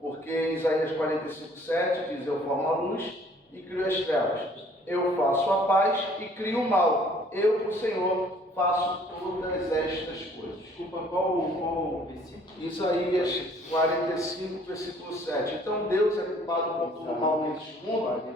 Porque em Isaías 45:7 diz: eu formo a luz e crio as trevas. Eu faço a paz e crio o mal. Eu, o Senhor, faço todas estas coisas. Desculpa, qual versículo? Isaías 45, versículo 7. Então Deus é culpado por todo o mal que existe no mundo,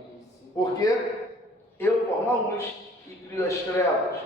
porque eu formo a luz e crio as trevas.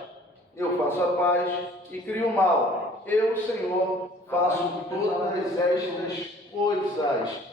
Eu faço a paz e crio o mal. Eu, Senhor, faço todas estas coisas.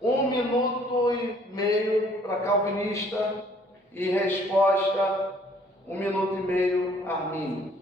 1 minuto e meio para calvinista e resposta 1 minuto e meio Armínio.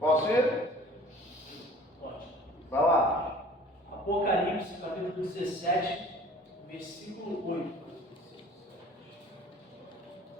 Posso ir? Pode. Vai lá. Apocalipse, capítulo 17, versículo 8.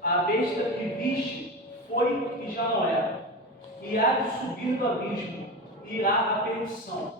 A besta que viste foi e já não é, e há de subir do abismo, e irá à perdição.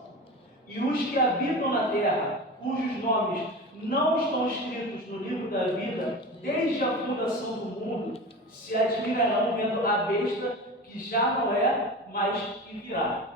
E os que habitam na terra, cujos nomes não estão escritos no livro da vida, desde a fundação do mundo, se admirarão vendo a besta que já não é, mas que virá.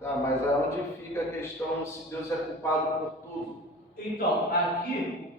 Tá, mas é onde fica a questão se Deus é culpado por tudo. Então, aqui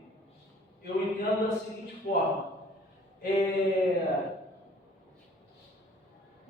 eu entendo da seguinte forma.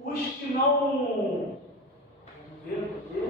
Os que não... Vamos ver, cadê?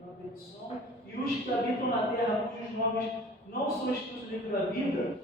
Na petição. E os que habitam na terra, cujos nomes não são escritos no livro da vida,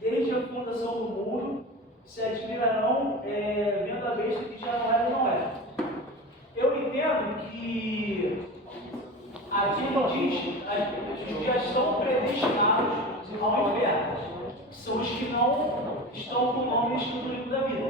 desde a fundação do mundo, se admirarão vendo a besta que já não era e não é. Eu entendo que aqui ele diz que já estão predestinados ao inferno, que são os que não estão com o nome escrito no livro da vida.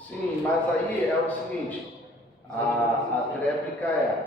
Sim, mas aí é o seguinte, a tréplica é,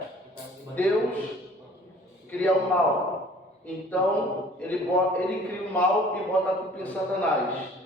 Deus cria o mal, então ele cria o mal e bota a culpa em Satanás.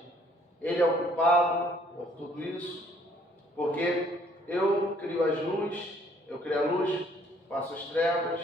Ele é o culpado por tudo isso, porque eu crio as luzes, eu crio a luz, faço as trevas,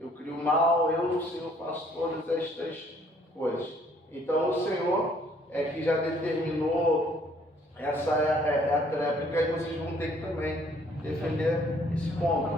eu crio o mal, o Senhor, faço todas estas coisas. Então o Senhor é que já determinou, essa é a tréplica, e vocês vão ter que também defender esse ponto.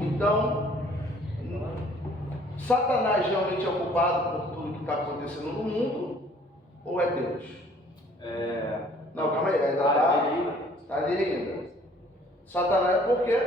Então, Satanás realmente é o culpado por tudo que está acontecendo no mundo, ou é Deus? Não, calma aí, ainda está ali ainda. Satanás, por quê?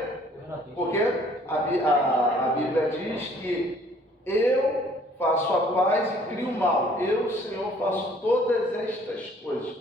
Porque a Bíblia diz que eu faço a paz e crio o mal. Eu, Senhor, faço todas estas coisas.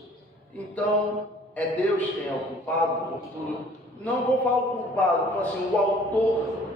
Então, é Deus quem é o culpado por tudo. Não vou falar o culpado, vou falar assim, o autor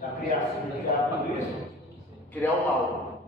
Da criação de tudo isso. criar o mal.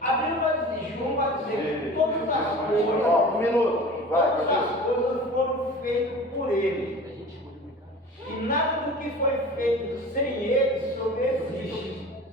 A Bíblia vai dizer, João vai dizer que todas as coisas, Ó, um minuto, vai, todas continua. as coisas foram feitas por ele. E nada do que foi feito sem ele sobreexiste.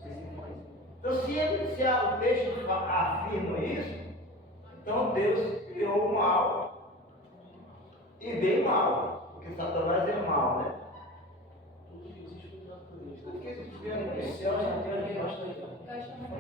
Então, se o texto afirma isso, então Deus criou o mal e deu mal, porque Satanás é mal, né? Tudo que existe no céu, na terra, quem nós temos.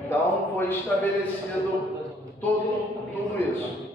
Então foi estabelecido tudo isso.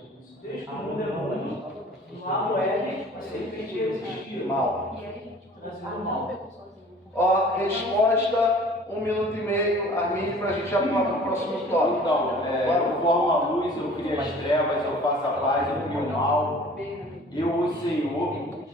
Desde que o mundo é mundo, o mal é a serpente existir. Mal. Trazendo mal. Ó, resposta, 1 minuto e meio, Arminio, para a gente já pular para o próximo tópico. Então, eu formo a luz, eu crio as trevas, eu faço a paz, eu crio o mal. Eu, o Senhor,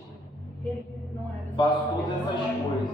faço todas essas coisas.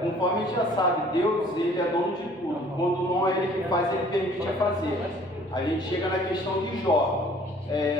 Conforme a gente já sabe, Deus, ele é dono de tudo. Quando não é ele que faz, ele permite a fazer. A gente chega na questão de Jó.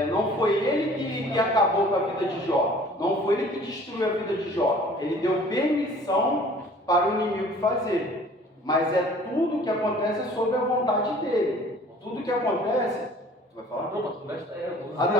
Não foi ele que acabou com a vida de Jó. Não foi ele que destruiu a vida de Jó. Ele deu permissão para o inimigo fazer. Mas é tudo que acontece sob a vontade dele. Tudo que acontece... Tu vai falar? Não, mas conversa é. Ah, tá.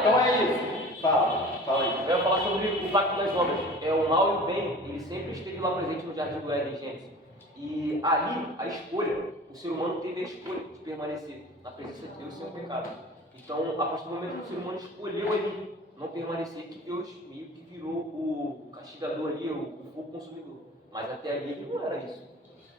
Então é isso. Fala aí. Eu ia falar sobre o pacto das obras. O mal e o bem, ele sempre esteve lá presente no jardim do Éden, gente. E ali, a escolha, o ser humano teve a escolha de permanecer na presença de Deus sem o pecado. Então, a partir do momento que o ser humano escolheu ali não permanecer, que Deus meio que virou o castigador ali, o fogo consumidor. Mas até ali ele não era isso.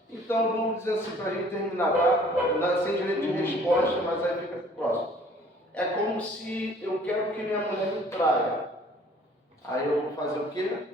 Então vamos dizer assim, para a gente terminar, tá? Sem direito de resposta, mas aí fica próximo. É como se eu quero que minha mulher me traia. Aí eu vou fazer o quê?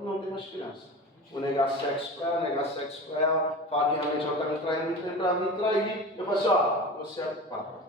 Não ter mais criança. Vou negar sexo para ela, falar que realmente ela está me traindo, para me trair. Eu falo assim, ó, você é culpado.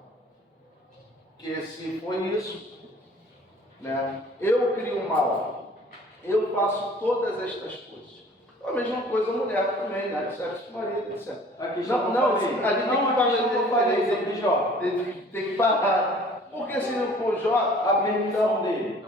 Porque se foi isso, né? Eu crio o mal, eu faço todas estas coisas. A mesma coisa a mulher também, né? Sexo com marido, etc. A questão Não, que eu falei. a gente Não, a questão que eu falei sobre Jó. tem que parar. Porque se não for Jó, A permissão dele.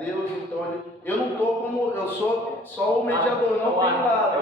Deus, então, eu não estou como, eu sou só o mediador, não tenho lado.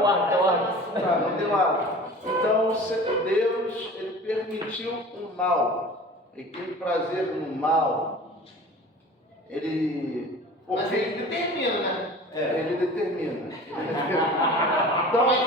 Não tem lado. Então, Deus, ele permitiu o mal, ele tem prazer no mal, Mas ele determina, né? Ele determina. Então, mas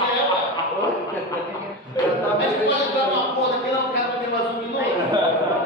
pode entrar numa porra aqui, não quero ter mais um minuto.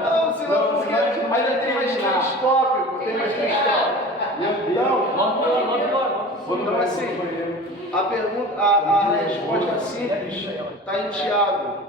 Não, senão você ainda tem mais 3 tópicos, Então, assim, a pergunta, a resposta simples está em Tiago.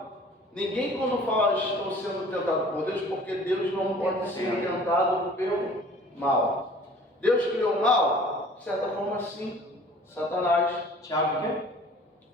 Ninguém quando fala estou sendo tentado por Deus, porque Deus não pode ser tentado pelo mal. Deus criou o mal? De certa forma, sim. Satanás. Tiago, o quê?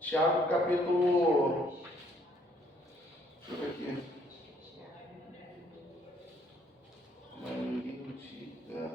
Tiago, capítulo. Deixa eu ver aqui. Mas ninguém me diga.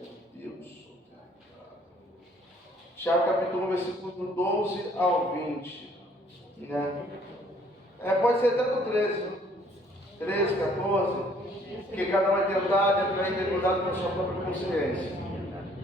Oh Deus. Tiago, capítulo 1, versículo do 12 ao 20. Né? Pode ser até do 13, 14. Porque cada um é tentado, é cuidado pela sua própria consciência.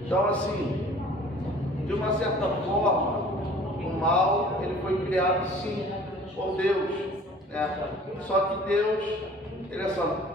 Então, assim, de uma certa forma, o mal ele foi criado sim por Deus, né? Só que Deus, interessante.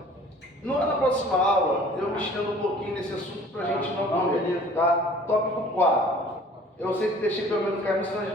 Na próxima aula, eu me estendo um pouquinho nesse assunto para a gente não correr, tá? Tópico 4. Eu sei que deixei pelo meio do caminho, senão a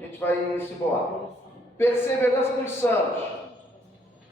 gente vai se embora. Perseverança dos santos.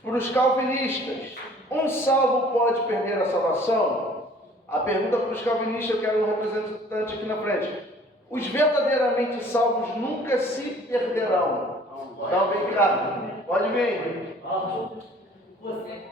Para os calvinistas, um salvo pode perder a salvação? A pergunta para os calvinistas, eu quero um representante aqui na frente. Os verdadeiramente salvos nunca se perderão. Então vem cá, pode vir.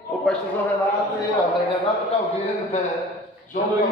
O pastorzão Renato aí, ó. Renato Calvino, né? João Luiz.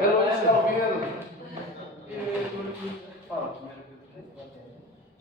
Heloísa Calvino.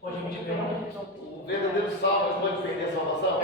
Pode me perguntar. O verdadeiro salvo pode perder a salvação?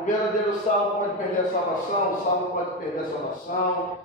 O verdadeiro salvo pode perder a salvação, o salvo pode perder a salvação.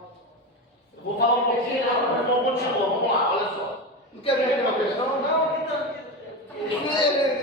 Eu vou falar um pouquinho, mas não continua. Vamos lá, olha só. Não quer ver aqui uma questão? Não, então.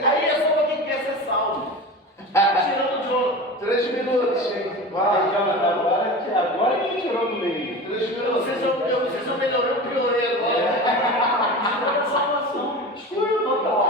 Aí é só para quem quer ser salvo. Tirando o Jonathan. 3 minutos, hein? Vai, Agora que tirou do meio. 3 Eu minutos. não sei se eu melhorei ou piorei agora. Tirou a salvação. Excluiu total.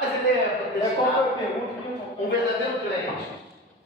Mas ele é Qual foi a destinado. pergunta? Um verdadeiro crente,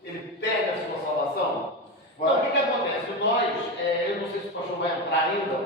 ele perde a sua salvação? Vai. Então, o que acontece? Nós, eu não sei se o pastor vai entrar ainda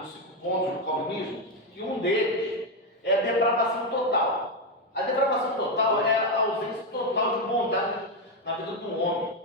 nos 5 pontos do calvinismo, que um deles é a depravação total. A depravação total é a ausência total de bondade na vida do homem.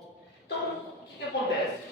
Então, o que acontece?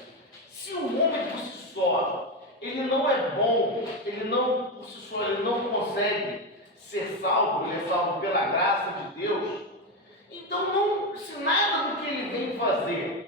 Se o homem por si só, ele não é bom, ele não, por si só, ele não consegue ser salvo, ele é salvo pela graça de Deus, então se nada do que ele vem fazer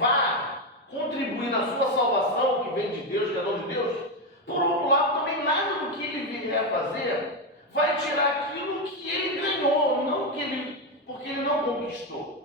vá contribuir na sua salvação, que vem de Deus, que é dom de Deus, por outro lado, também nada do que ele vier fazer vai tirar aquilo que ele ganhou, não porque ele não conquistou.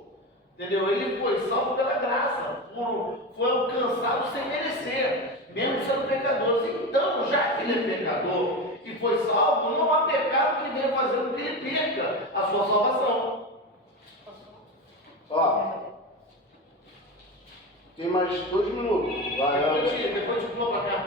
Entendeu? Ele foi salvo pela graça, foi alcançado sem merecer, mesmo sendo pecador. Então, já que ele é pecador e foi salvo, não há pecado que venha fazer com que ele perca a sua salvação. Ó. Tem mais 2 minutos. Vai, Depois de pulou para cá.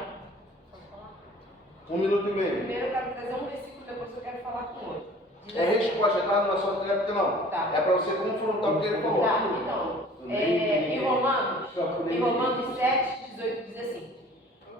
1 minuto e meio. Primeiro eu quero trazer um versículo, depois eu quero falar com outro. Diz É assim- resposta, tá? Não é só tréplica, não. Tá. É para você confrontar o que ele falou. Tá, então, em Romanos 7, 18 diz assim: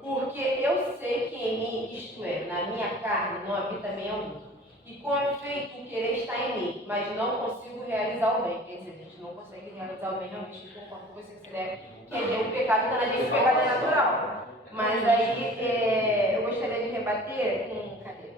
porque eu sei que em mim, isto é, na minha carne, não habita bem algum. E com efeito o querer está em mim, mas não consigo realizar o bem. Quer dizer, a gente não consegue realizar o bem realmente, conforme você quiser, que é o pecado está na gente, o pecado é natural. Mas aí eu gostaria de rebater com. Cadê?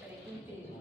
Peraí que me perdi.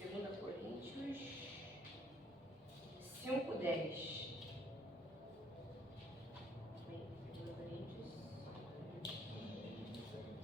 2 Coríntios 5:10.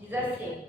Diz assim: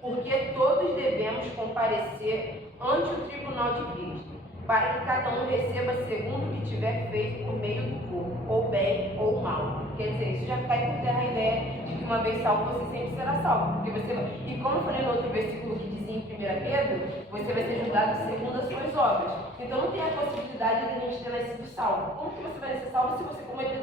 porque todos devemos comparecer ante o tribunal de Cristo, para que cada um receba segundo o que tiver feito por meio do corpo, ou bem ou mal. Quer dizer, isso já cai por terra a ideia de que uma vez salvo, você sempre será salvo. Porque e como eu falei no outro versículo que dizia em 1 Pedro, você vai ser julgado segundo as suas obras. Então não tem a possibilidade de a gente ter nascido salvo. Como que você vai ser salvo se você cometer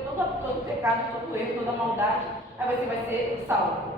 todo o pecado, todo o erro, toda a maldade? Aí você vai ser salvo.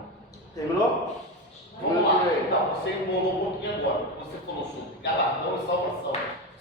Terminou? Vamos lá. Então, você mudou um pouquinho agora. Você falou sobre galardão e salvação.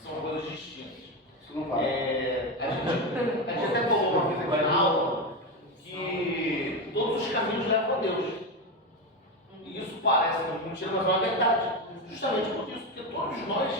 São coisas distintas. Isso não vale. A gente até falou uma vez aqui na aula que todos os caminhos levam a Deus. E isso parece muito mentira, mas é uma verdade. Justamente por isso, porque todos nós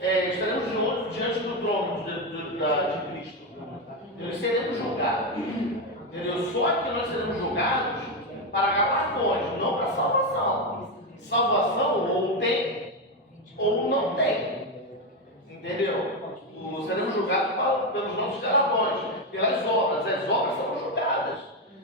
estaremos diante do trono de Cristo. Nós seremos julgados. Entendeu? Só que nós seremos julgados para galardões, não para salvação. Salvação ou tem ou não tem. Entendeu? Seremos julgados pelos nossos galardões, pelas obras. As obras serão julgadas.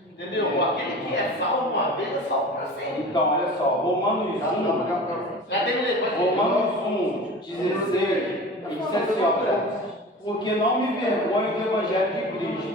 Entendeu? Romanos 1, Já terminei, pode ir. Romanos 1, 16, diz assim, ó, porque não me envergonho do Evangelho de Cristo,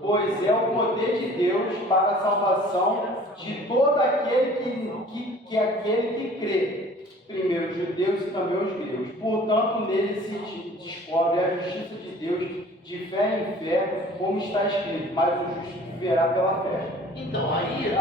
pois é o poder de Deus para a salvação de todo aquele que aquele que crê, primeiro os judeus e também os gregos. Portanto, nele se descobre a justiça de Deus de fé em fé, como está escrito, mas o justo viverá pela fé. Então, aí,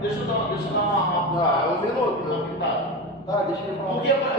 deixa eu dar uma Um minuto. pitada. Tá, deixa eu falar. Porque a gente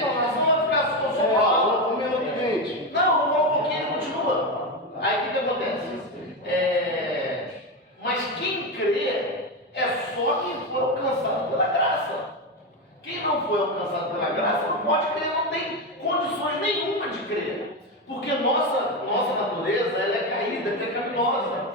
só vai ficar só falando. 1 minuto e 20. Não, vou falar um pouquinho e continua. Aí o que acontece? Mas quem crê é só quem foi alcançado pela graça. Quem não foi alcançado pela graça não pode crer, não tem condições nenhuma de crer. Porque nossa natureza ela é caída, é pecaminosa.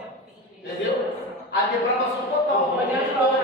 Entendeu? A depravação total. Pode falar.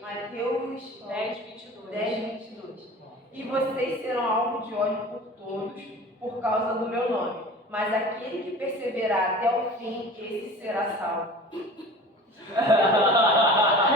Mateus 10, 22. 10, 22. E vocês serão alvo de ódio por todos, por causa do meu nome. Mas aquele que perseverar até o fim, esse será salvo.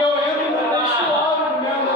Eu entro no texto óbvio mesmo,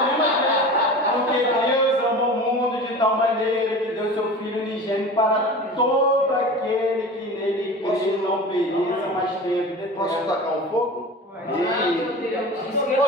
porque Deus amou o mundo de tal maneira que deu seu Filho unigênito para todo aquele que nele crê e não pereça, mas tenha vida eterna. Posso tacar um pouco? Ô,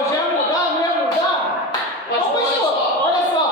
já ia mudar? Não ia mudar? Ô, pastor, olha só,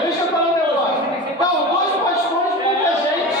deixa eu falar um negócio. Então, dois pastores contra a gente.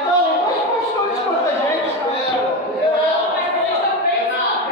Então, dois pastores contra a gente. Você não está entendendo, Renato.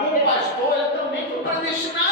O pastor ele também foi predestinado.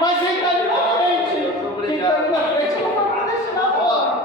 Mas ele está ali na frente. Quem está ali na frente não foi predestinado.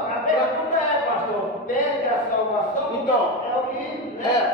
A pergunta é, pastor, perde a salvação? Então, É o que...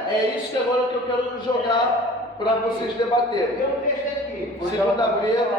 é isso que agora que eu quero jogar para vocês debaterem. Tem um texto aqui. Segunda Pedro,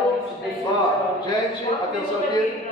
ó, gente, atenção aqui.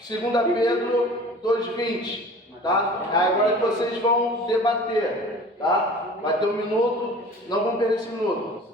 Segunda Pedro 2:20, tá? Agora que vocês vão debater, tá? Vai ter um minuto, não vamos perder esse minuto.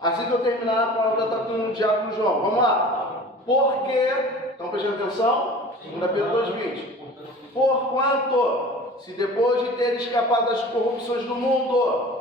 Assim que eu terminar, a palavra está com o Diácono João. Vamos lá. Porque, estão prestando atenção? Segunda Pedro 2:20. Porquanto, se depois de ter escapado das corrupções do mundo,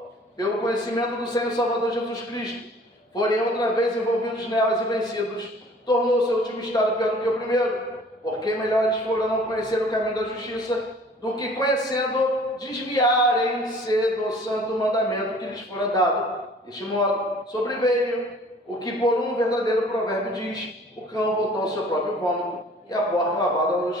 pelo conhecimento do Senhor Salvador Jesus Cristo, forem outra vez envolvidos nelas e vencidos, tornou seu último estado pior do que o primeiro, porque melhores foram não conhecer o caminho da justiça, do que conhecendo, desviarem-se do santo mandamento que lhes fora dado. Deste modo, sobreveio o que por um verdadeiro provérbio diz: o cão voltou ao seu próprio vômito e a porca lavada aos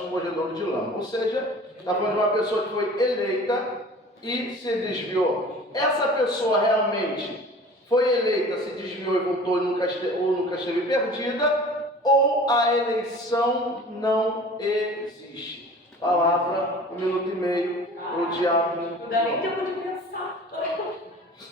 corredores de lama. Ou seja, está falando de uma pessoa que foi eleita e se desviou. Essa pessoa realmente foi eleita, se desviou e voltou e nunca esteve perdida, ou a eleição não existe? Palavra, 1 minuto e meio, para o diácono. Não dá nem tempo de pensar.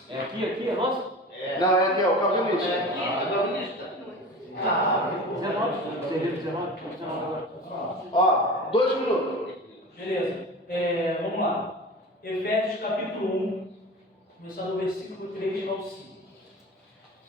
É aqui, é nosso? Não, é aqui, ó, o calvinista. É aqui, a calvinista. 19 agora. Ó, 2 minutos. Beleza. Vamos lá. Efésios capítulo 1, começando do versículo 3 ao 5.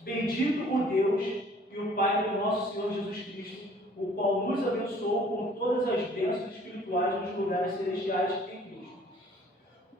Bendito o Deus e o Pai do nosso Senhor Jesus Cristo, o qual nos abençoou com todas as bênçãos espirituais nos lugares celestiais em Cristo.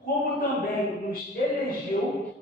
Como também nos elegeu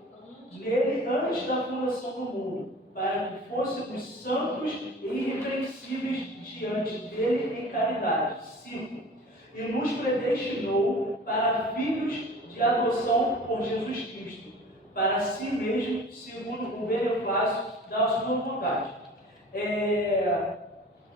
nele antes da fundação do mundo, para que fôssemos santos e irrepreensíveis diante dele em caridade. 5. E nos predestinou para filhos de adoção por Jesus Cristo, para si mesmo, segundo o beneplácito da sua vontade.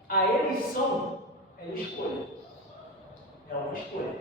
A eleição é escolha. É uma escolha.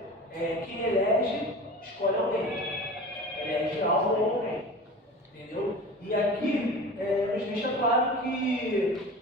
Quem elege, escolhe alguém. Elege algo ou alguém. Entendeu? E aqui nos deixa claro que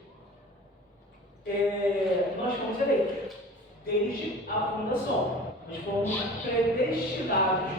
nós fomos eleitos desde a fundação. Nós fomos predestinados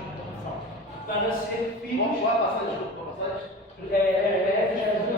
para ser filhos. Qual é a passagem? Qual a passagem? Efésios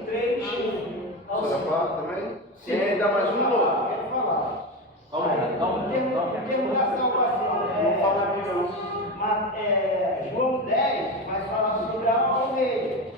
1, 3 ao Você vai 5. falar também? E ainda mais um minuto. Quero falar. Calma aí. Em termos da salvação, Não fala aqui não. João 10 vai falar sobre a ovelha.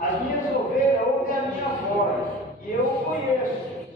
As minhas ovelhas ouvem a minha voz, e eu o conheço,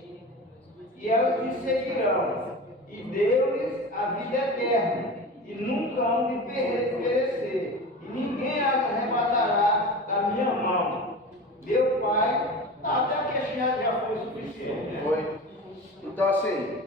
e elas me seguirão, e deu-lhes a vida eterna, e nunca hão de perecer, e e ninguém arrebatará da minha mão. Meu Pai, até que já foi suficiente. Né? Foi. Então, assim,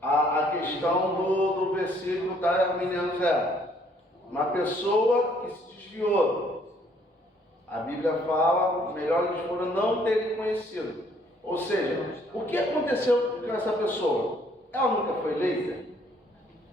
a questão do versículo da Meninos é uma pessoa que se desviou. A Bíblia fala, melhor eles foram não terem conhecido. Ou seja, o que aconteceu com essa pessoa? Ela nunca foi eleita?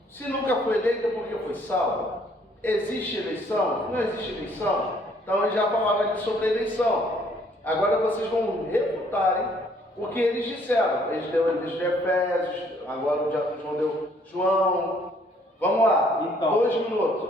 Se nunca foi eleita, por que foi salva? Existe eleição? Não existe eleição? Então eles já falaram aqui sobre eleição. Agora vocês vão refutarem o que eles disseram. Eles deu de Efésios, agora o diácono João deu João. Vamos lá, Então, 2 minutos.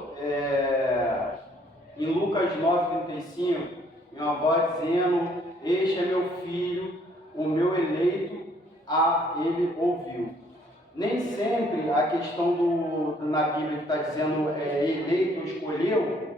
Em Lucas 9,35, minha voz dizendo: Este é meu filho, o meu eleito, a ele ouviu. Nem sempre a questão na Bíblia que está dizendo eleito ou escolheu,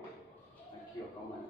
aqui, ó, calma aí.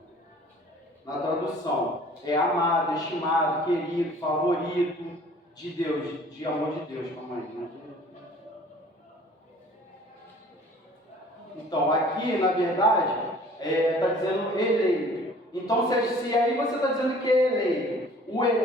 Na tradução, é amado, estimado, querido, favorito de Deus, de amor de Deus, calma aí, né? Então, aqui, na verdade, está dizendo eleito. Então, se aí você está dizendo que é eleito,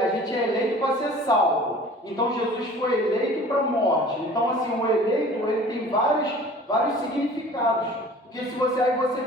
a gente é eleito para ser salvo. Então, Jesus foi eleito para a morte. Então, assim, o eleito, ele tem vários significados. Porque se você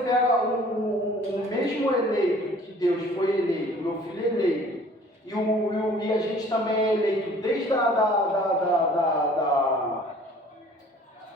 pega o mesmo eleito que Deus foi eleito, meu filho é eleito, e a gente também é eleito desde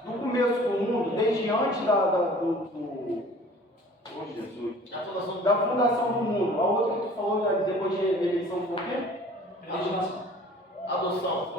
do começo do mundo, desde antes Jesus, da fundação do mundo. A outra que tu falou depois de eleição foi o quê? Adoção.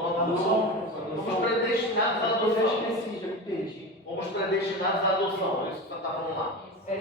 Fomos predestinados à Eu já adoção. esqueci, já me perdi. Fomos predestinados à adoção. É isso que você está falando lá. Eu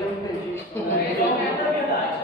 já me perdi. É verdade.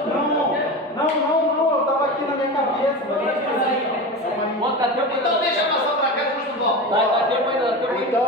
Não, eu estava aqui na minha cabeça. Quanto dá tempo Então deixa passar para cá e depois tu volta. Dá tempo ainda, dá tempo ainda. Então,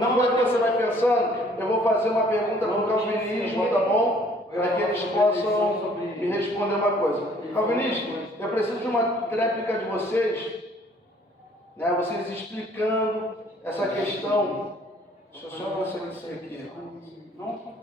enquanto você vai pensando, eu vou fazer uma pergunta para o calvinismo, tá bom? Para que eles possam me responder uma coisa. Calvinismo, eu preciso de uma tréplica de vocês, né? Vocês explicando essa questão. Deixa eu só ver isso aqui. Não?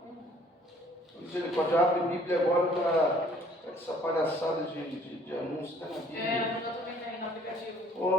Misericórdia, abre a Bíblia agora para essa palhaçada de anúncio. Está na Bíblia. Eu também tenho no aplicativo. Pô,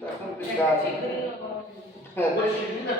tá complicado. Depois de vida,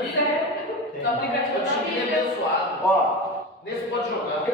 No aplicativo eu da te vi Bíblia. abençoado. Ó, Nesse pode jogar.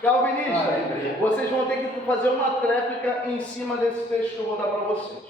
calvinista, vocês vão ter que fazer uma tréplica em cima desse texto que eu vou dar para vocês.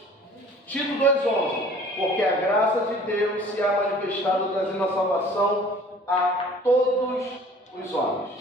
Tito 2,11. Porque a graça de Deus se há manifestado trazendo a salvação a todos os homens.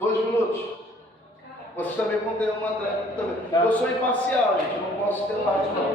2 minutos. Vocês também vão ter uma tréplica também. Eu sou imparcial, gente, eu não posso ter parte não.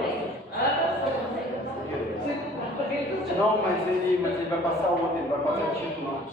Não, mas ele vai passar outro, ele vai passar Tito, não.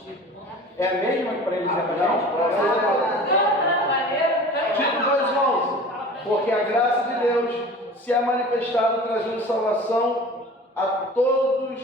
É a mesma que para eles é para gente? Tito 2,11. Porque a graça de Deus se há manifestado trazendo salvação a todos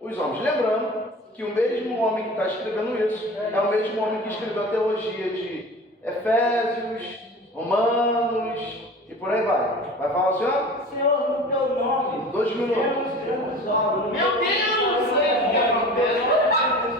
os homens. Lembrando que o mesmo homem que está escrevendo isso é o mesmo homem que escreveu a teologia de Efésios, Romanos e por aí vai. Vai falar o senhor? Senhor, no teu nome, 2 minutos. temos grandes obras. Meu Deus!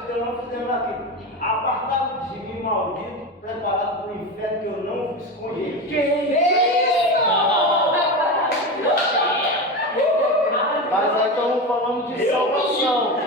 Teu nome fizemos aqui. Apartado de mim, maldito, preparado para o inferno que eu não vos conheço. Mas aí estamos falando de salvação.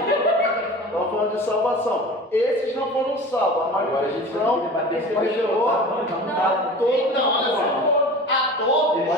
Estamos falando de salvação. Esses não foram salvos. A maldição se revelou a todos. Então, olha só. A todos. Então,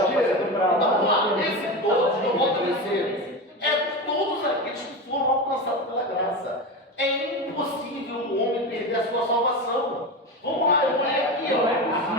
vamos lá. Esse todos, eu vou dizer, é todos aqueles que foram alcançados pela graça. É impossível um homem perder a sua salvação. Vamos lá, eu vou ler aqui, ó.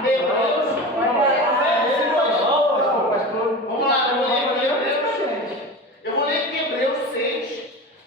Hebreus. Vamos lá, eu vou ler aqui Hebreus. Eu vou ler aqui Hebreus 6,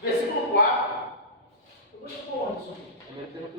versículo 4.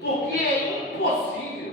Porque é impossível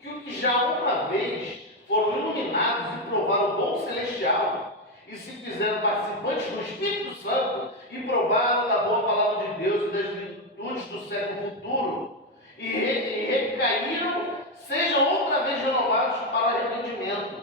que os que já uma vez foram iluminados e provaram o dom celestial e se fizeram participantes do Espírito Santo e provaram da boa palavra de Deus e das virtudes do século futuro e recaíram, sejam outra vez renovados para arrependimento.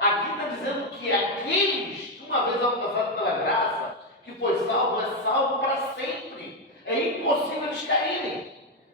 Aqui está dizendo que aqueles que uma vez alcançados pela graça, que foi salvo, é salvo para sempre. É impossível eles caírem,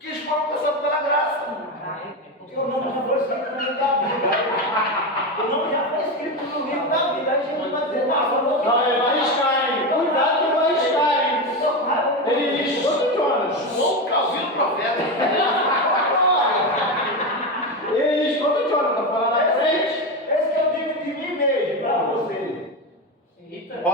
que eles foram alcançados pela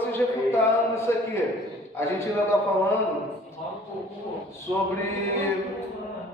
vocês refutaram isso aqui. A gente ainda está falando sobre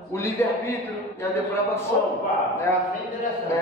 o livre-arbítrio e a depravação. Opa, Né? isso é interessante.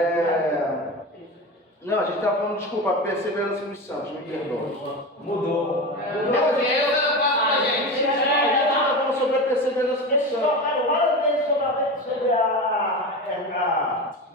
Não, a gente está falando, desculpa, a perseverança dos santos, me perdoa. Mudou. Meu Deus, pra gente. A gente está falando sobre a perseverança dos Eles santos. tocaram várias vezes sobre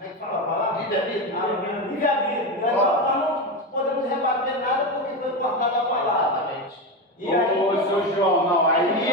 como é que fala a palavra? Livre-arbítrio. Livre-arbítrio. Nós não podemos rebater nada porque foi cortada a palavra. Exatamente. E aí, Ô, seu João, não, aí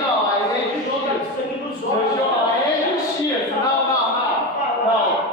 não, aí é João está injustiça. seguindo os Seu outros. João, aí é injustiça. Não.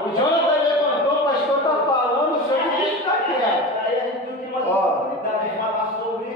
O Jonathan levantou, o pastor está falando, o senhor tem que ficar quieto. Aí a gente viu que nós temos Ó. oportunidade de falar sobre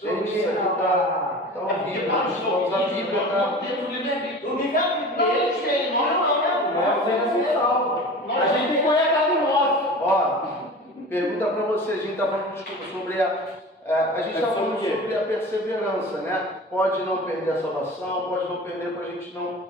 Gente, isso aqui tá A horrível. Bíblia, A Bíblia não tá... temos livre-arbítrio. o livre-arbítrio. Eles têm, nós não. A gente tem que correr atrás do nosso. Ó, pergunta para você, a gente está falando, desculpa, sobre a gente está falando sobre a perseverança, né? Pode não perder a salvação, pode não perder para a gente não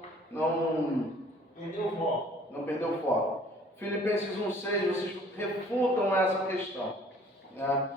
Entendeu, irmão? perder o foco. Filipenses 1,6, vocês refutam essa questão. Né?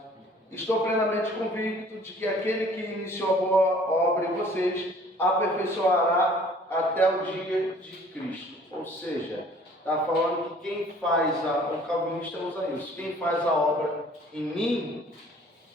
Estou plenamente convicto de que aquele que iniciou a boa obra em vocês aperfeiçoará até o dia de Cristo. Ou seja, está falando que quem faz o calvinista usa isso, quem faz a obra em mim,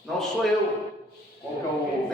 não sou eu. Qual que é o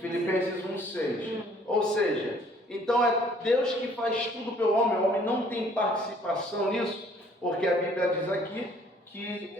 Filipenses 1,6. Ou seja, então é Deus que faz tudo pelo homem, o homem não tem participação nisso, porque a Bíblia diz aqui que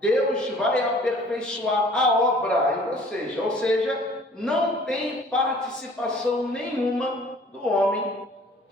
Deus vai aperfeiçoar a obra em vocês, ou seja, não tem participação nenhuma do homem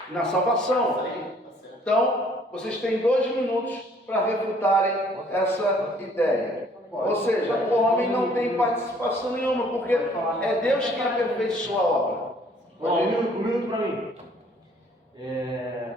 na salvação. Então, vocês têm 2 minutos para refutarem essa ideia. Ou seja, o homem não tem participação nenhuma, porque é Deus quem aperfeiçoa a obra. Um minuto para mim. É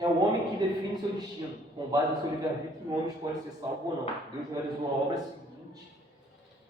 o homem que define seu destino. Com base no seu livre-arbítrio, o homem pode ser salvo ou não. Deus realizou a obra seguinte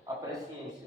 à presciência.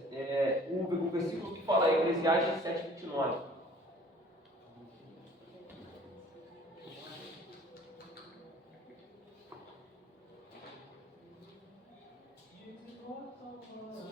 O versículo que fala é Eclesiastes 7:29.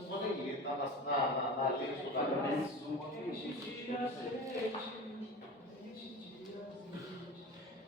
Onde ele está na lei do fundamento?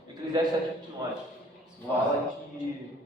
Eclesiastes 7:29 fala que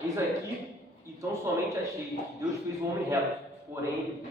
eis aqui e tão somente achei que Deus fez o homem reto, porém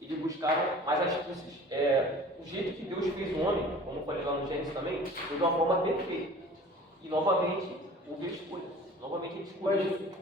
ele buscava mais astúcias. O jeito que Deus fez o homem, como eu falei lá no Gênesis também, foi de uma forma perfeita. E novamente houve a escolha. Novamente ele escolheu.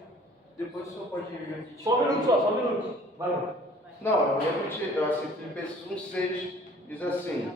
Depois o senhor pode repetir. Só um minuto. Vai lá. Não, eu repeti, Filipenses 1,6 diz assim: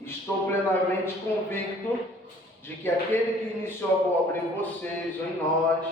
estou plenamente convicto de que aquele que iniciou a boa obra em vocês ou em nós,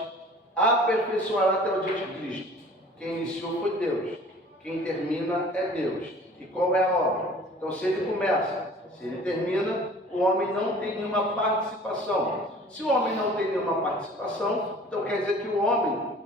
aperfeiçoará até o dia de Cristo. Quem iniciou foi Deus, quem termina é Deus. E qual é a obra? Então, se ele começa, se ele termina, o homem não tem nenhuma participação. Se o homem não tem nenhuma participação, então quer dizer que o homem,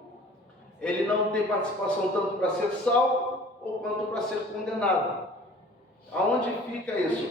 ele não tem participação tanto para ser salvo ou quanto para ser condenado. Aonde fica isso?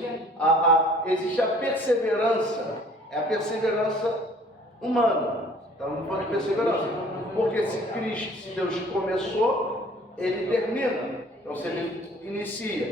Existe a perseverança, é a perseverança humana. Estamos falando de perseverança. Porque se Cristo, se Deus começou, ele termina. Então se ele inicia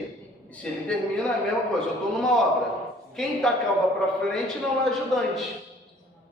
e se ele termina, é a mesma coisa. Eu estou numa obra. Quem taca a obra para frente não é ajudante.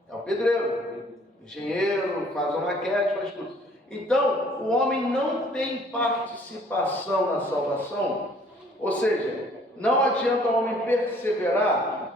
É o pedreiro, engenheiro, faz a maquete, faz tudo. Então, o homem não tem participação na salvação, ou seja, não adianta o homem perseverar.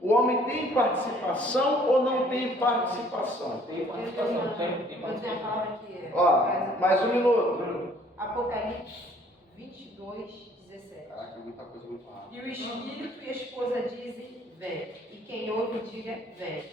O homem tem participação ou não tem participação? Tem participação, tem Vou dizer a palavra aqui. Ó, mais um minuto. Apocalipse 22:17. Caraca, muita coisa muito rápida. E o Espírito e a esposa dizem, vem. E quem ouve, diga, vem.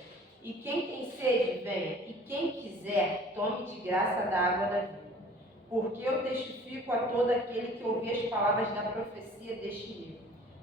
E quem tem sede, venha. E quem quiser, tome de graça da água da vida. Porque eu testifico a todo aquele que ouvir as palavras da profecia deste livro,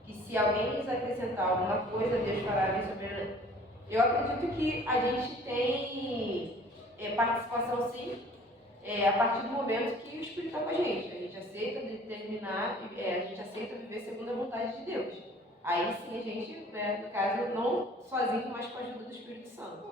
que se alguém lhes acrescentar alguma coisa, Deus fará bem sobre ele. Eu acredito que a gente tem participação, sim, a partir do momento que o Espírito está com a gente. A gente aceita determinar, a gente aceita viver segundo a vontade de Deus. Aí sim a gente, no caso, não sozinho, mas com a ajuda do Espírito Santo.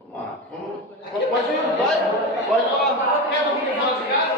Vamos lá. Pode ir, vai. Pode falar. Quer um final de casa?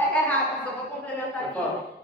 É rápido, só vou complementar aqui.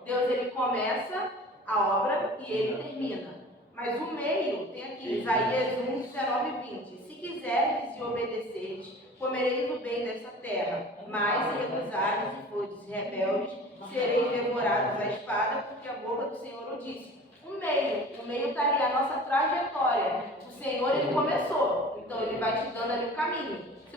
Deus, ele começa a obra e ele termina. Mas o meio, tem aqui, Isaías 1, 19 e 20. Se quiserdes e obedeceres, comereis o bem dessa terra. Mas se recusardes e fordes rebeldes, sereis devorados à espada, porque a boca do Senhor o disse. O meio está ali, a nossa trajetória. O Senhor, ele começou. Então, ele vai te dando ali o caminho. Se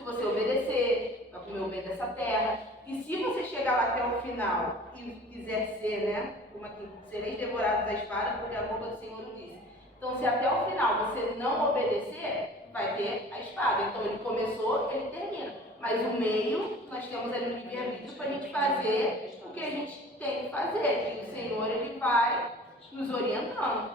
você obedecer, vai comer o bem dessa terra. E se você chegar lá até o final e quiser ser, né, como aqui, sereis devorados à espada, porque a boca do Senhor o disse. Então, se até o final você não obedecer, vai ter a espada. Então, ele começou, ele termina. Mas o meio, nós temos ali o livre-arbítrio para a gente fazer o que a gente tem que fazer. E o Senhor, ele vai nos orientando.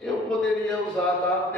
Eu poderia usar, tá?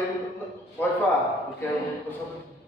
Pode falar. Porque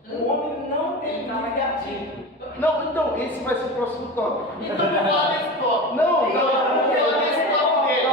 O homem não tem livre-arbítrio. Não, então, esse vai ser o próximo tópico. Então vamos falar desse tópico. Não, Vamos falar desse tópico dele.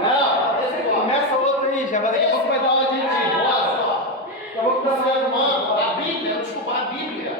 Não, começa outro aí, já daqui a pouco vai dar aula de ti. Olha só. O ser humano, a Bíblia, desculpa, a Bíblia,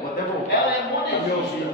Vou até voltar. ela é monergista.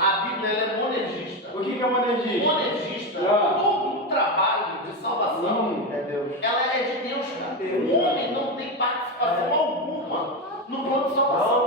A Bíblia ela é monergista. O que é monergista? Monergista, todo o trabalho de salvação, Não, é Deus. ela é de Deus, cara. O homem não tem participação alguma no plano de salvação.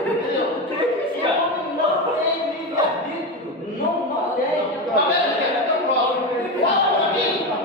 Entendeu? O homem não tem livre-arbítrio. Não tem. Tá vendo? Então, próximo.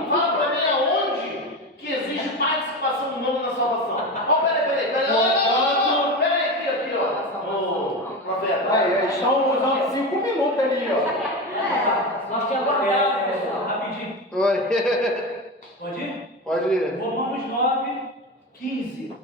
Fala pra mim aonde que existe participação humana na salvação. Ó, peraí. Não, peraí, aqui, ó. Ô, profeta. Aí, estão usando 5 minutos ali, ó. Nós temos rapidinho. Oi. Pode ir? Pode ir. Romanos 9, 15.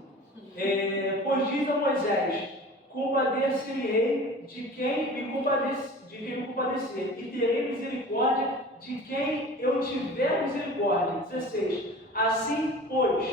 Pois diz a Moisés: compadecerei de quem me compadecer, e terei misericórdia de quem eu tiver misericórdia. 16. Assim, pois,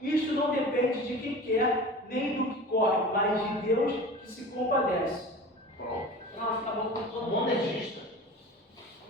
isto não depende de quem quer, nem do que corre, mas de Deus que se compadece. Pronto. Nossa, acabou com todo mundo. Monergista.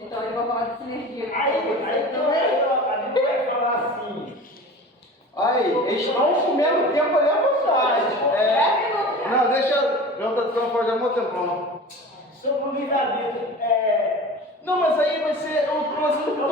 Então ele vai falar de sinergia. Aí também a Bíblia vai falar assim. Aí, eles estão comendo tempo ali à vontade. Não, deixa. Eu tô ficando fora de amor tempão. Sobre o livre-arbítrio, Não, mas aí vai ser o próximo tópico.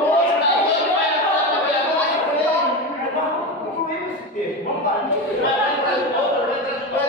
Vamos concluir esse texto. Vamos lá. A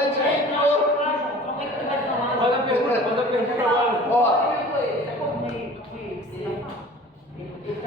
gente entrou. Como é que tu vai falar? Manda a pergunta agora. Ó,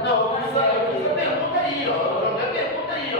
Não, eu fiz a pergunta aí, ó. Eu joguei a pergunta aí, ó.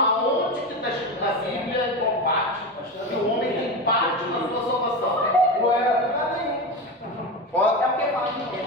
Aonde que está escrito na Bíblia, em qual parte, que o homem tem parte na sua salvação?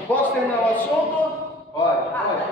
Posso terminar o assunto? Pode, senão a gente...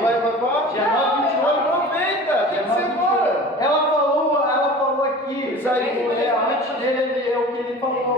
Vai falar? Dia 9, 29, Aproveita, tem que ser embora. Ela falou aqui, Isaías, antes dele, é o que ele falou.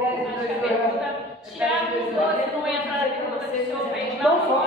Tiago 12 não entra na pergunta que o senhor fez, Não, não. só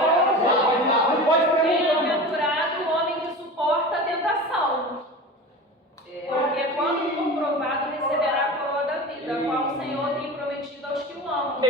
não pode perguntar. Bem-aventurado o homem que suporta a tentação. Porque quando for provado, receberá a coroa da vida, a qual o Senhor tem prometido aos que o amam.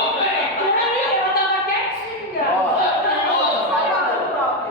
Eu tava quietinha.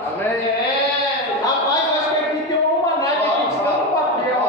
Amém? Rapaz, eu acho que aqui tem uma almanac aqui de tanto papel.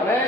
Amém?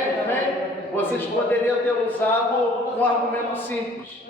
Vocês poderiam ter usado um argumento simples.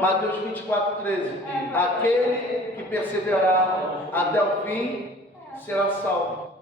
Mateus 24:13. Aquele que perseverar até o fim será salvo.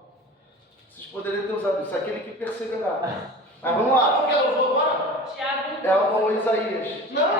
Vocês poderiam ter usado isso. Aquele que perseverar. Mas vamos lá. Qual que ela usou agora? Tiago 12. Ela falou Isaías. Tiago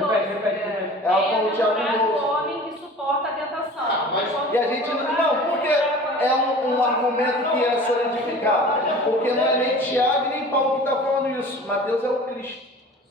12. Ela falou Tiago Bem-aventurado 12. o homem que suporta a tentação. E a gente não, porque é um argumento que é solidificado. Porque não é nem Tiago nem Paulo que está falando isso. Mateus é o Cristo.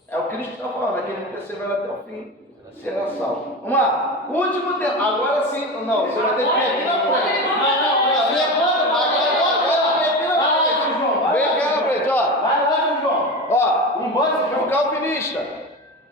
É o Cristo que está falando, aquele que persevera até o fim será salvo. Vamos lá. Último tempo. Agora sim. Não, você vai ter que vir aqui na frente. Vem cá na frente, ó. Vai lá, meu João. Ó, um calvinista.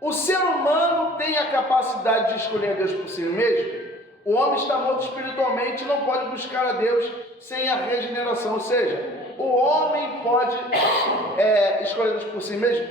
O ser humano tem a capacidade de escolher a Deus por si mesmo? O homem está morto espiritualmente e não pode buscar a Deus sem a regeneração. Ou seja, o homem pode escolher Deus por si mesmo?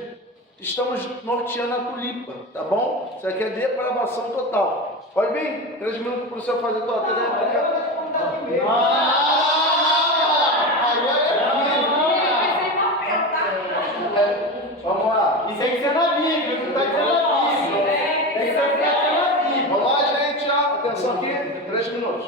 Estamos norteando a tulipa, tá bom? Isso aqui é depravação total. Pode vir? 3 minutos para o senhor fazer a tua réplica. Vamos lá. Isso tem que ser na Bíblia, não está dizendo na Bíblia. Tem que ser na Bíblia. Vamos lá, gente, ó. Atenção aqui, 3 minutos.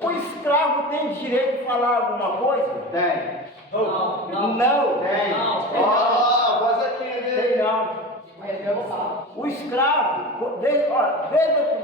O escravo tem direito de falar alguma coisa? Tem. Não. Tem. Ó, a voz aqui, né? Tem não. O escravo, desde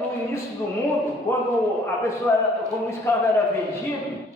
o início do mundo, quando o escravo era vendido,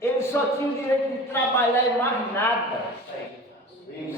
ele só tinha o direito de trabalhar e mais nada.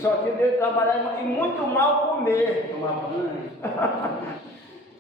Só tinha o direito de trabalhar e muito mal comer. Tomar banho.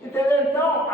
Entendeu? Então,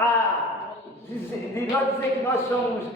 de nós dizer que nós somos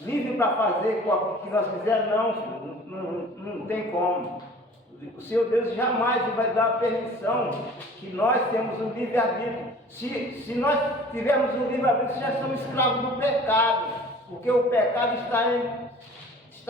livres para fazer o que nós quisermos, não tem como. O Senhor Deus jamais vai dar permissão que nós temos um livre-arbítrio. Se nós tivermos um livre-arbítrio, já somos escravos do pecado, porque o pecado está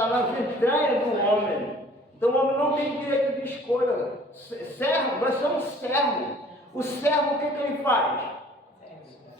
nas entranhas do homem. Então o homem não tem direito de escolha. Servo, nós somos servos. O servo, o que ele faz?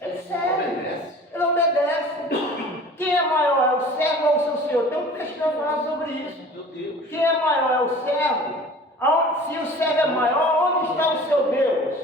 Ele serve. Ele obedece. Quem é maior, é o servo ou o seu senhor? Tem um texto que vai falar sobre isso. Quem é maior, é o servo? Se o servo é maior, onde está o seu Deus?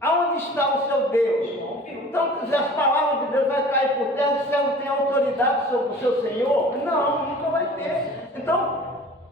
Aonde está o seu Deus? Então, se as palavras de Deus vai cair por terra, o servo tem autoridade sobre o seu Senhor? Não, nunca vai ter. Então,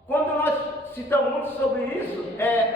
quando nós citamos muito sobre isso,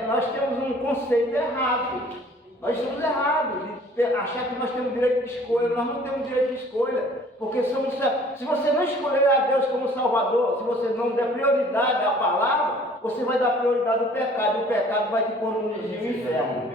nós temos um conceito errado. Nós estamos errados de achar que nós temos direito de escolha. Nós não temos direito de escolha, porque somos servos. Se você não escolher a Deus como Salvador, se você não der prioridade à palavra, você vai dar prioridade ao pecado, e o pecado vai te conduzir ao inferno.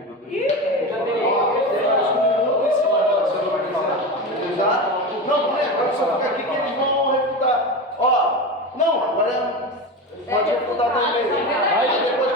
Não, agora só fica aqui que eles vão refutar. Ó, não, agora pode refutar também. Aí depois,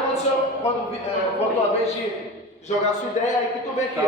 quando a vez de jogar a sua ideia, aí que tu vem aqui.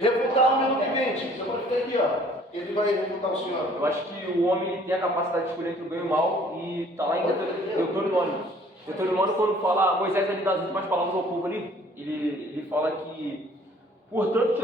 Refutar 1 minuto e 20. Você pode ficar aqui, ó. Ele vai refutar o senhor. Eu acho que o homem ele tem a capacidade de escolher entre o bem e o mal, e está lá em Deuteronômio. Deuteronômio, quando fala, Moisés ali dá as últimas palavras ao povo ali, ele fala que, portanto,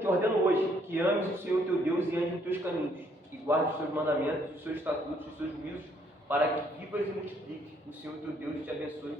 te ordeno hoje que ames o Senhor teu Deus e andes nos teus caminhos, e guardes os seus mandamentos, os seus estatutos, os seus juízos, para que vivas e multipliques o Senhor teu Deus e te abençoe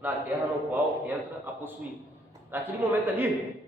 na terra no qual entra a possuir. Naquele momento ali,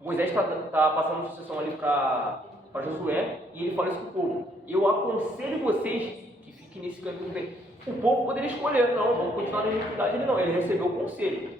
Moisés está passando uma sucessão ali para Josué, e ele fala isso para o povo: eu aconselho vocês que fiquem nesse caminho bem. O povo poderia escolher, não, vamos continuar na iniquidade. Ele não, ele recebeu o conselho,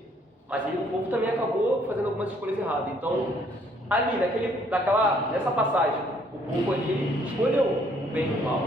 mas o povo também acabou fazendo algumas escolhas erradas. Então, ali, nessa passagem, o povo ali escolheu o bem e o mal.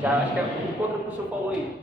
Já acho que é muito contra o que o senhor falou aí.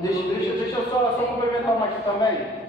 Deixa eu só complementar uma aqui também.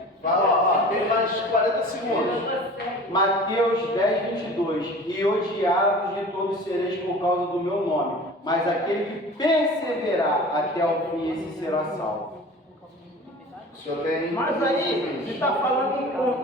Tem mais 40 segundos. Mateus 10, 22. E odiados de todos sereis por causa do meu nome, mas aquele que perseverar até ao fim, esse será salvo. O senhor tem... Mas aí, você está falando em termos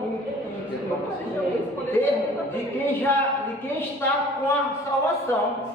de quem está com a salvação.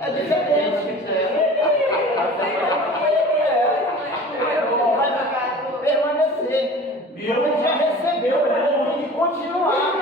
É diferente. Vai permanecer. Ele já recebeu, ele tem que continuar.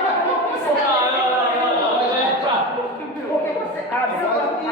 Porque a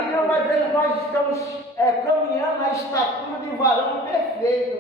Bíblia vai dizer que nós estamos caminhando na estatura de varão perfeito.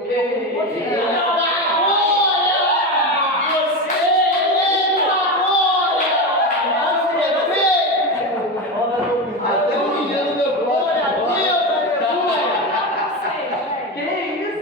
Até o menino deu glória a Deus.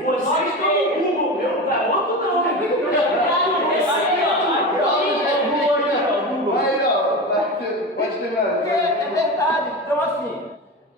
Vocês estão no Google, meu garoto não. Pode terminar. É verdade. Então, assim,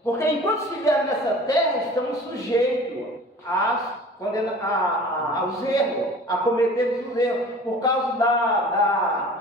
porque enquanto estivermos nessa terra, estamos sujeitos aos erros, a cometermos os erros, por causa da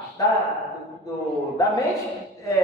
mente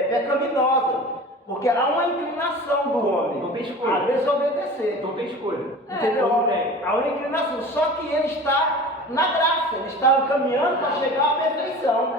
pecaminosa. Porque há uma inclinação do homem Não tem escolha. a desobedecer. Então tem escolha. Entendeu? Não tem. Há uma inclinação, só que ele está na graça, ele está caminhando para chegar à perfeição.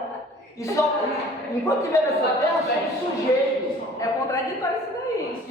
Enquanto estiver nessa terra, somos sujeitos. É contraditório isso daí.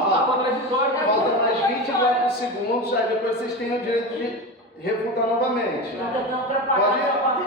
Falta mais 24 segundos, aí depois vocês têm o direito de refutar novamente. Pode?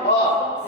Ó,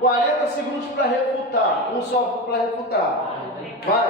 40 segundos para refutar. Um só para refutar. Vai.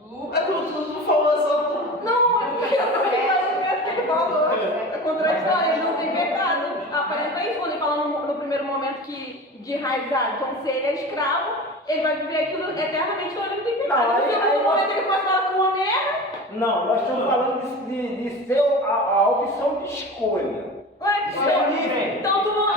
Tu falou só. Não, é porque eu também acho que ele falou. É contraditório, ele não tem pecado. Aparenta isso, quando ele fala no primeiro momento que de enraizar. Então, se ele é escravo, ele vai viver aquilo eternamente, então ele não tem pecado. Não, No segundo momento ele começa a falar com o homem erra. Não, nós estamos falando de ser a opção de escolha. Ué, Isso é livre. então tu não vai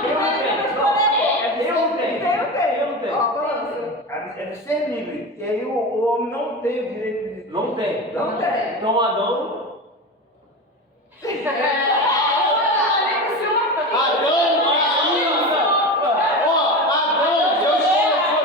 escolher. Eu não tenho. Eu não tenho. Ó, balança. É de ser livre. E aí o homem não tem o direito de. Não tem. Não tem. Então Adão.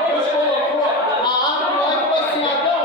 Deus colocou a árvore lá e falou assim, Adão,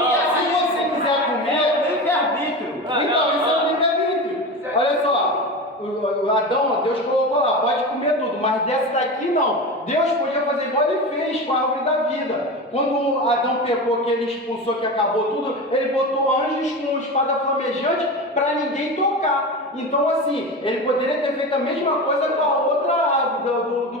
se você quiser comer, livre-arbítrio. Então, isso é o livre-arbítrio. Olha só, o Adão, Deus colocou lá, pode comer tudo, mas dessa daqui não. Deus podia fazer igual ele fez com a árvore da vida. Quando Adão pecou, que ele expulsou, que acabou tudo, ele botou anjos com espada flamejante para ninguém tocar. Então, assim, ele poderia ter feito a mesma coisa com a outra árvore do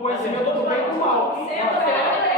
conhecimento do bem e do mal. Aí o que acontece?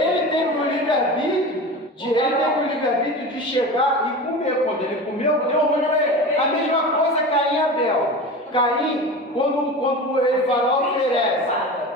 Ele teve o livre-arbítrio de chegar e comer. Quando ele comeu, deu ruim para ele. A mesma coisa Caim e Abel. Caim, quando ele vai lá, oferece.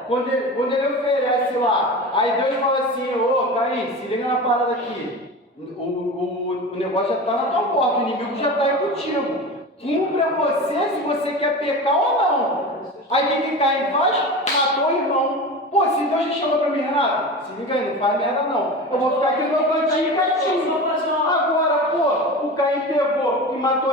Quando ele oferece lá, aí Deus fala assim, ô Caim, se liga na parada aqui. O negócio já está na tua porta, o inimigo já está aí contigo. Cumpre a você se você quer pecar ou não. Aí o que Caim faz? Matou o irmão. Pô, se Deus te chamou para mim, Renato, se liga aí, não faz merda não. Eu vou ficar aqui no meu cantinho quietinho. Agora, pô, o Caim pegou e matou o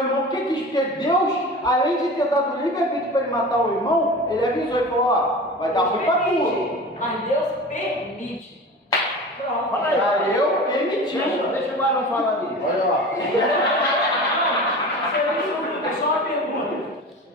irmão. O que quis? Porque Deus, além de ter dado o livre-arbítrio para ele matar o irmão, ele avisou e falou, ó, vai dar ruim pra tu. Mas Deus permite. Pronto. Fala aí. Eu permiti. Deixa o Barão falar ali. Olha lá. Só uma pergunta.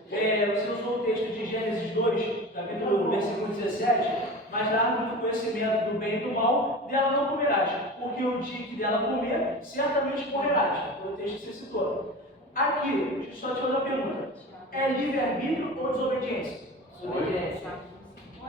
Você usou o texto de Gênesis 2, capítulo versículo 17, mas da árvore do conhecimento do bem e do mal, dela não comerás, porque o dia que dela comer, certamente morrerás. Foi o texto que você citou. Aqui, deixa eu só te fazer uma pergunta. É livre-arbítrio ou desobediência? Desobediência.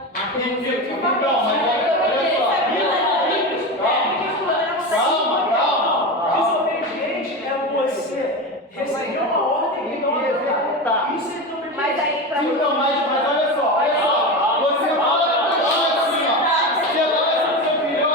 Então, mas olha só. Calma. Desobediente é você receber uma ordem e não executar. Isso é desobediência. Mas aí pra Então, mas olha só. Você fala assim, ó. Você fala assim, seu filho, ó.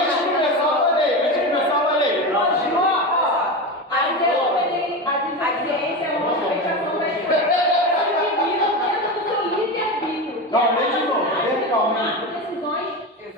Antes de começar, eu falei. A desobediência é uma manifestação da escolha divina dentro do seu livre-arbítrio. Não, lê de novo, lê calma. Tomar decisões,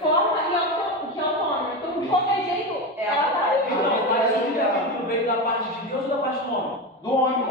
forma e autônoma. Então, de qualquer jeito, ela está Então, mas o livre-arbítrio veio da parte de Deus ou da parte do homem? Do homem.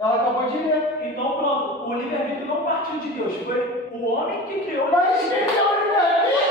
Ela acabou de ler. Então pronto, o livre-arbítrio não partiu de Deus, foi o homem que criou o Mas livre-arbítrio. quem é o livre-arbítrio?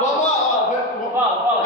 Vamos lá.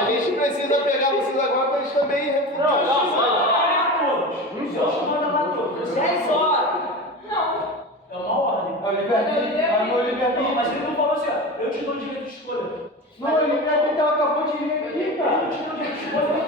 A gente precisa pegar vocês agora para a gente também refutar. Deus manda lá todos. Você é só. Não. É uma ordem. É o livre-arbítrio. É o Não, livre-arbítrio. mas ele não falou assim, ó, eu te dou o direito de escolha. Não, o livre-arbítrio ela acabou de ler aqui, Eu cara. te dou o direito de escolha, você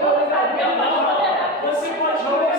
pode escolher.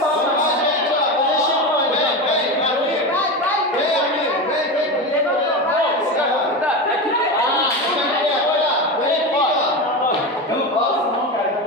Eu não posso não, cara.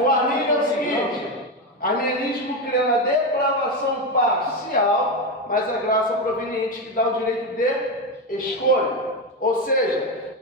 O armínio é o seguinte: arminianismo crê na depravação parcial, mas a graça proveniente que dá o direito de escolha. Ou seja,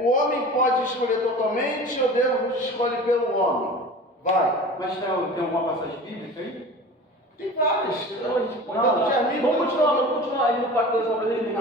O homem pode escolher totalmente ou Deus escolhe pelo homem? Vai. Mas tem alguma passagem bíblica aí? Tem várias. Então a gente pode. Não, Vamos continuar ali no Parque das Obras dele.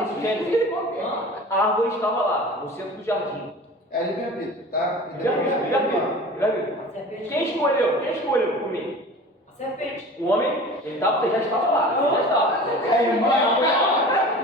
A árvore estava lá, no centro do jardim. É livre-arbítrio, tá? Livre-arbítrio. Quem escolheu comer? A serpente. O homem, ele já estava lá. Já estava.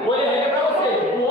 Vou ler pra vocês. O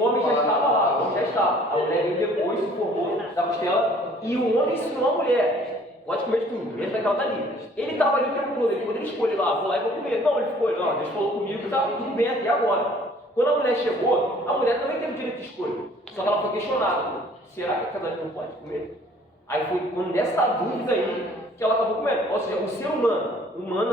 homem já estava lá. Já estava. A mulher veio depois, se formou da costela. E o homem ensinou a mulher: pode comer de tudo, mesmo daquela dali. Ele estava ali o tempo todo. Ele poderia escolher lá, vou lá e vou comer. Não, ele ficou, não, Deus falou comigo que estava tudo bem até agora. Quando a mulher chegou, a mulher também teve direito de escolha. Só que ela foi questionada: será que aquela ali não pode comer? Aí foi quando nessa dúvida aí que ela acabou comendo. Ou seja, o ser humano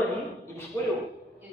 ali, ele escolheu.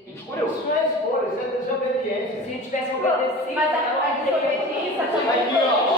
Isso não é escolha, isso é desobediência. Se tivesse obedecido, Mas a desobediência também. Aqui, ó.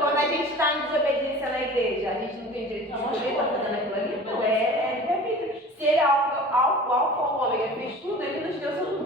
quando a gente está em desobediência na igreja, a gente não tem direito de escolher, está fazendo aquilo ali? Não, é livre-arbítrio. Se ele, alfa ou ômega, fez tudo, ele nos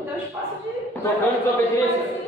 deu espaço de. Tocando desobediência.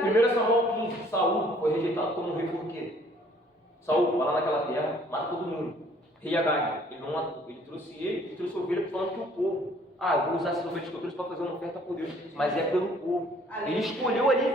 1 Samuel 15, Saul foi rejeitado como rei por quê? Saul, vai lá naquela terra, mata todo mundo. Rei Agag, ele não matou, ele trouxe ovelha falando que o povo. Eu vou usar essas ovelhas que eu trouxe para fazer uma oferta por Deus, mas é pelo povo. Ele escolheu ali,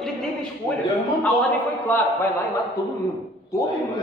ele teve a escolha. A ordem foi clara, vai lá e mata todo mundo. Todo mundo.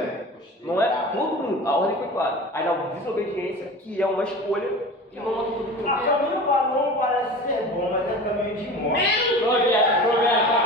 Não é? Todo mundo. A ordem foi clara. Aí na desobediência, que é uma escolha, ele não mata todo mundo. Caminho para o homem parece ser bom, mas é caminho de morte. Provérbio,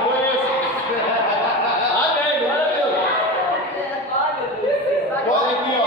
conheço. Amém, glória a Deus. Olha aqui, ó.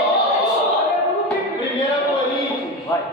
1 Coríntios. Vai.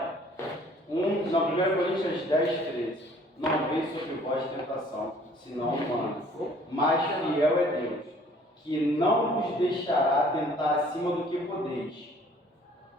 1 Coríntios 10, 13. Não veio sobre vós tentação, senão humana. Mas fiel é Deus, que não vos deixará tentar acima do que podeis.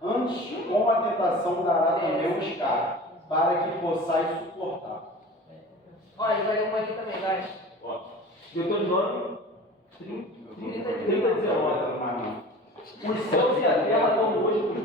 Antes, com a tentação dará também um escape, para que possais suportar. Olha, vai ler uma aqui também, vai. Deuteronômio 30, 19. Os céus e a terra dão hoje por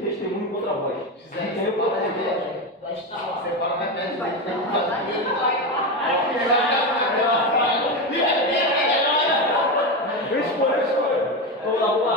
testemunho contra vós. Separa o remédio aí. Eu escolho. Vamos lá.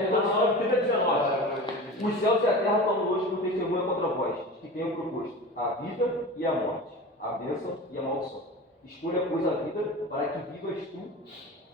Deuteronômio 30, 19. Os céus e a terra dão hoje por testemunho contra vós, que tenho proposto a vida e a morte, a bênção e a maldição. Escolha, pois, a vida para que vivas tu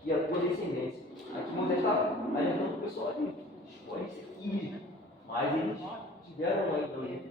e a tua descendência. Aqui Moisés está alertando o pessoal ali. Escolhe isso aqui. Mas eles tiveram uma ideia.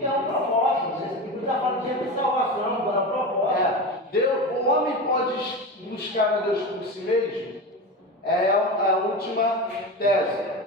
É um propósito. Você está falando de salvação, agora propósito. O homem pode buscar a Deus por si mesmo? É a última tese.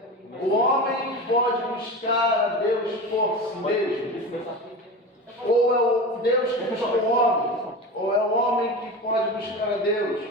O homem pode buscar a Deus por si mesmo? Ou é o Deus que busca o homem? Ou é o homem que pode buscar a Deus?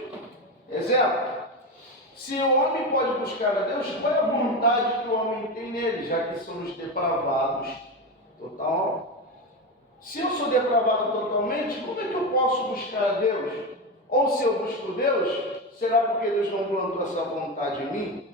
Exemplo. Se o homem pode buscar a Deus, qual é a vontade que o homem tem nele, já que somos depravados total? Se eu sou depravado totalmente, como é que eu posso buscar a Deus? Ou se eu busco Deus, será porque Deus não plantou essa vontade em mim?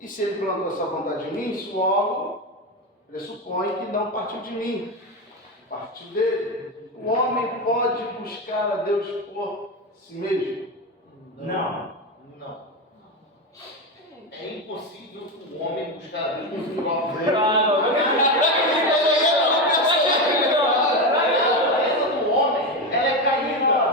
E se Ele plantou essa vontade em mim, isso logo pressupõe que não partiu de mim, partiu dele. O homem pode buscar a Deus por si mesmo? Não. É impossível o homem buscar a Deus por si próprio.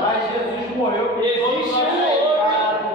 Mas Jesus morreu por todos nós pecados.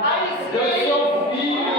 Deu seu filho,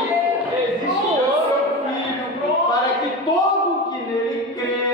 para que todo que nele crê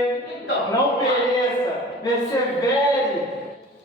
não pereça, persevere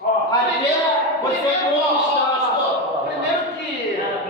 até você conquistar. Primeiro que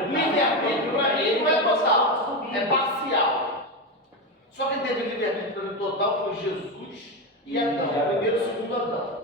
livre-arbítrio para ele não é total, é parcial. Só quem teve livre-arbítrio total foi Jesus e Adão, primeiro e segundo Adão.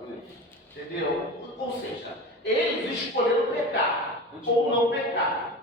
Entendeu? Ou seja, eles escolheram pecar ou não pecar.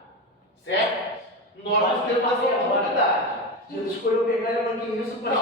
Certo? Nós não temos essa oportunidade. Jesus escolheu pegar e não quis isso para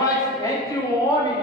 Mas entre o homem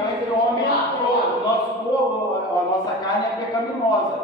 entrou. O nosso corpo, a nossa carne é pecaminosa.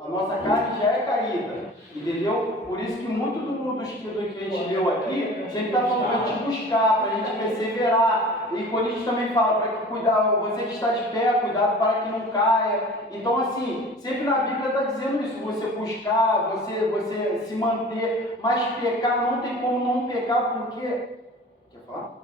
A nossa carne já é caída. Entendeu? Por isso que muito dos que a gente leu aqui, sempre está falando para a gente buscar, para a gente perseverar. E quando a gente também fala para que cuidar, você que está de pé, cuidado para que não caia. Então, assim, sempre na Bíblia está dizendo isso, você buscar, você se manter, mas pecar não tem como não pecar, porque. Quer falar?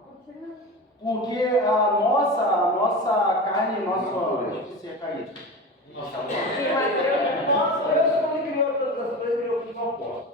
Porque a nossa carne, esqueci a caída. Deus, quando criou todas as coisas, criou com propósito.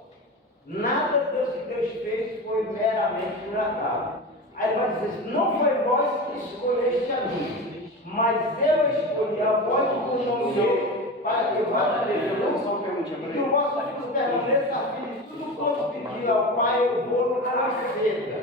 Nada que Deus fez foi meramente por acaso. Aí vai dizer assim, não foi vós que escolheste a mim, mas eu escolhi a vós por nome dele, para que vá fazer e que o vosso filho permaneça firme, tudo quanto pedir ao Pai, eu vou no conceda.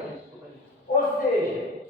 Ou seja,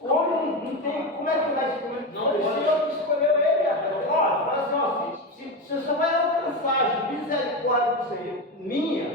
o homem não tem. Como é que vai escolher? Não, o Senhor que escolheu ele. Ó, fala assim, ó, se você vai alcançar a misericórdia do Senhor, minha,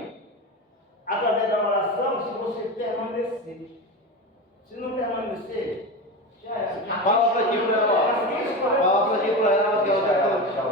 através da oração, se você permanecer. Se não permanecer, já é. Fala pra aqui pra ela. Fala pra aqui pra ela que ela quer.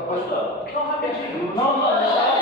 Pastor, não, rapidinho. Não, deixa ela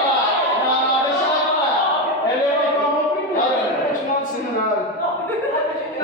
falar. Ele levantou a mão primeiro. Ela vai continuar no seminário. Não, rapidinho.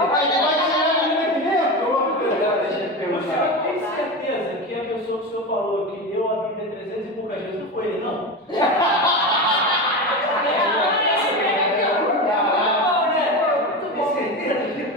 Vai tirar a menina aqui dentro. O senhor tem certeza que a pessoa que o senhor falou que leu a Bíblia 300 e poucas vezes não foi ele, não?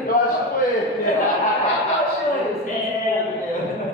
Eu acho que foi ele.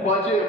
Pode ir.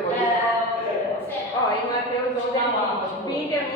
Ó, em Mateus 11, vinde a mim.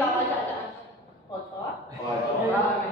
Pode falar?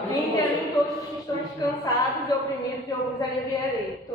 Vinde a mim todos que estão descansados e oprimidos, e eu vos aliviarei.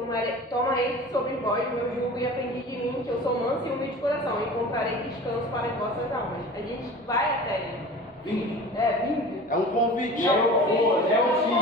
Tomarei sobre vós meu jugo e aprendi de mim, que eu sou manso e humilde de coração, e encontrarei descanso para as vossas almas. A gente vai até ele. Vinde. Vinde. É um convite. É o fim.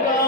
Então,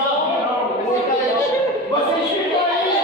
vocês ficam aí.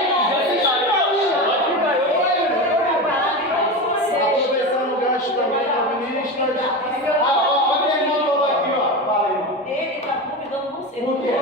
Aproveitando o gancho também da ministra. Olha a irmã falou aqui, ó. Fala aí, irmão. Ele está convidando você. Por quê?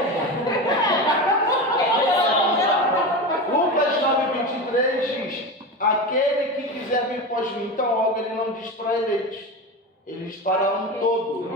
Lucas 9:23 diz: aquele que quiser vir após mim, então logo ele não diz para eleitos, ele diz para um todo.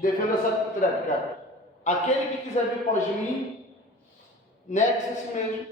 Defenda essa tréplica. Aquele que quiser vir após mim, negue-se a si mesmo,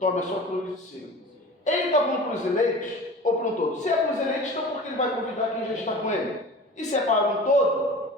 tome a sua cruz e siga. Ele está falando para os eleitos ou para um todo? Se é para os eleitos, então por que ele vai convidar quem já está com ele? E se é para um todo,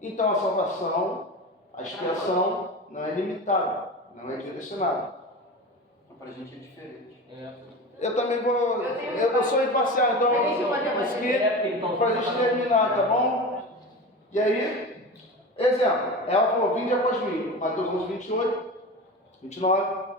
então a salvação, a expiação não é limitada, não é direcionada. Para a gente é diferente. Eu também vou. Eu sou imparcial, então mas que para a gente terminar, tá bom? E aí, exemplo, ela falou: vinde após mim, Mateus 11, 28, 29,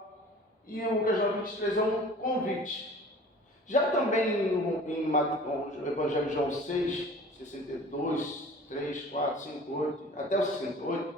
e o Lucas 9, 23 é um convite. Já também em Evangelho de João 6, 62, 3, 4, 5, 8, até o 68,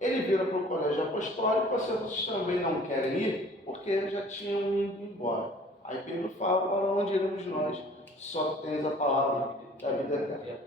ele vira para o colégio apostólico: vocês também não querem ir, porque já tinham ido embora. Aí Pedro fala: para onde iremos nós? Só tens a palavra da vida eterna.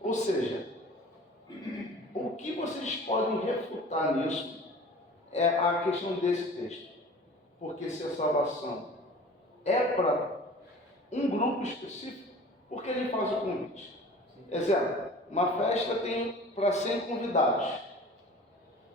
Ou seja, o que vocês podem refutar nisso é a questão desse texto. Porque se a salvação é para um grupo específico, por que ele faz o convite? Exemplo, uma festa tem para 100 convidados.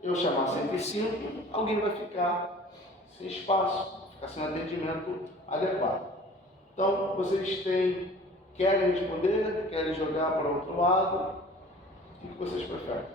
Eu chamar 105, alguém vai ficar sem espaço, ficar sem atendimento adequado. Então, vocês querem responder, querem jogar para o outro lado? O que vocês preferem?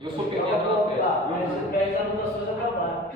Eu sou perdendo na fé. Mas as anotações acabaram.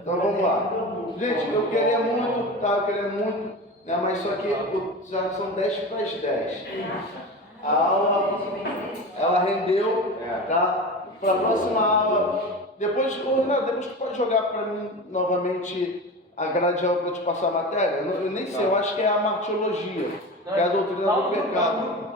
Então vamos lá. Gente, eu queria muito, né, mas só que já são 10 para as 10. A aula, ela rendeu, tá? Para a próxima aula, depois tu pode jogar para mim novamente a grade para eu te passar a matéria? Eu nem sei, eu acho que é a martiologia, que é a doutrina do pecado.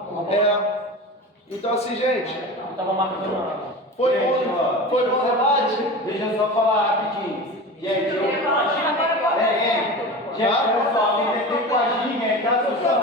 Então assim, gente, foi bom debate? Deixa eu só falar rapidinho. Gente, olha só, me entender com as linhas, tá, pessoal?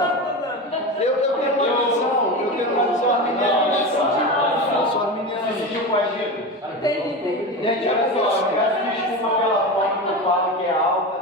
Eu tenho uma visão arminiana. Eu sou arminiano. Você sentiu com as linhas? Entendi. Gente, olha só, eu peço desculpa pela forma que eu falo, que é alta,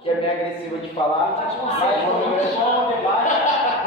que é meio agressiva de falar, mas vamos ver só um debate,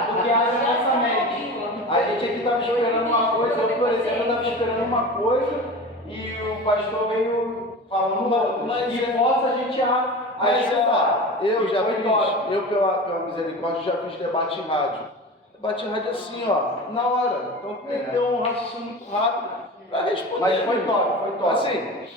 porque alinhado na nossa mente. A gente aqui estava esperando uma coisa, eu, por exemplo, estava esperando uma coisa e o pastor veio falando outra. E força a gente a ajudar. Eu já Foi fiz, top. eu pela misericórdia já fiz debate em rádio. Debate em rádio assim, ó, na hora. Então tem que ter um raciocínio muito rápido para responder. Mas foi top, foi top. Assim,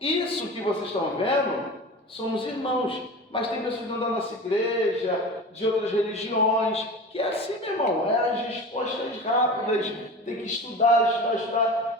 isso que vocês estão vendo, somos irmãos. Mas tem pessoas dentro da nossa igreja, de outras religiões, que é assim, meu irmão, é as respostas rápidas, tem que estudar.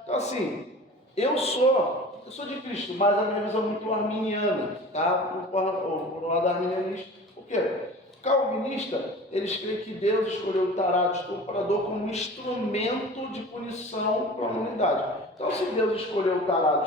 Então assim, eu sou de Cristo, mas a minha visão é muito arminiana, tá? Por lado arminianista. Por quê? Calvinista, eles creem que Deus escolheu o tarado estuprador como instrumento de punição para a humanidade. Então, se Deus escolheu o tarado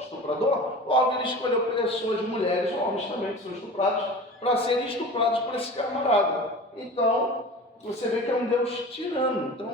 estuprador, logo ele escolheu pessoas, mulheres, homens também, que são estuprados, para serem estuprados por esse camarada. Então, você vê que é um Deus tirano, então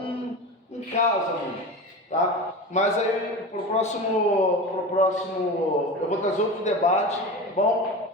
não casa muito, tá? Mas aí, pro próximo, eu vou trazer outro debate, bom?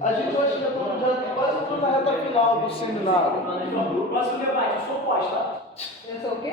A gente hoje já está quase entrando na reta final do seminário. O próximo debate, eu sou pós, tá? Eu sou o quê?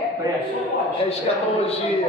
Sou pós. É escatologia.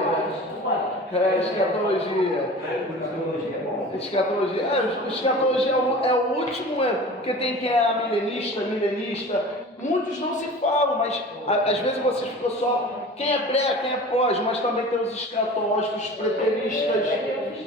Escatologia. Escatologia é o último, porque tem quem é milenista. Muitos não se falam, mas às vezes vocês ficam só quem é pré, quem é pós, mas também tem os escatológicos, os preteristas,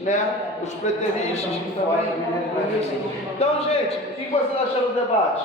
né? Os preteristas que também. Então, gente, o que vocês acharam do debate?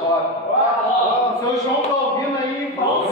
Seu João tá ouvindo aí, fala.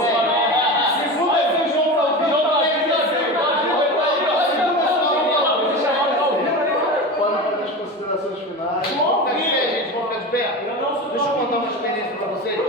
Segunda, seu João tá ouvindo. Podem fazer as considerações finais. Vamos ficar de pé, gente, vamos ficar de pé. Deixa eu contar uma experiência para vocês.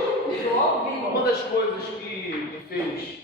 Uma das coisas que me fez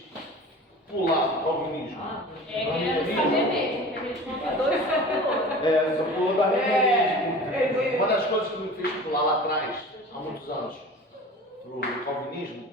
pular o calvinismo. Querendo saber mesmo, que a gente convidou e falou. Só pulou da arminianismo. Uma das coisas que me fez pular lá atrás, há muitos anos, pro calvinismo,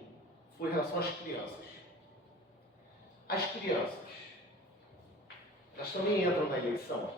foi em relação às crianças. As crianças, elas também entram na eleição.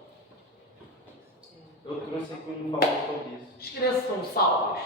Eu trouxe aqui um falou sobre isso. As crianças são salvas?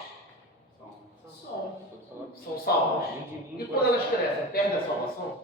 São salvas. E quando elas crescem, perdem a salvação?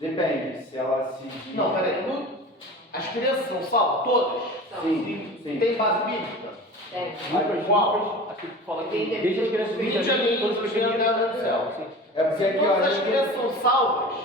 Depende, se ela se... Não, peraí. As crianças são salvas? Todas? Sim, sim. Tem base bíblica? Qual? Aqui fala que desde as crianças Vídeo de amigos, todos os pequenos do céu. É porque aqui, ó, Todas as crianças são salvas.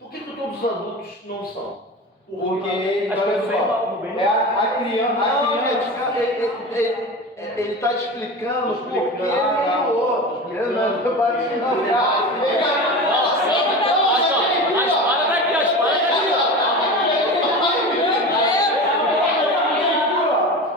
Por que todos os adultos não são? porque Acho que olha eu sei, só, bem. é a criança. Não, gente, ele está explicando porque ele é outro. Ele não é debate não. Porque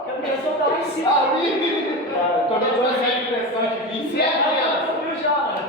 a criança tá lá em cima. Tô me dando essa impressão de vir. Se a criança, Fui já, mano.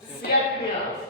se a criança,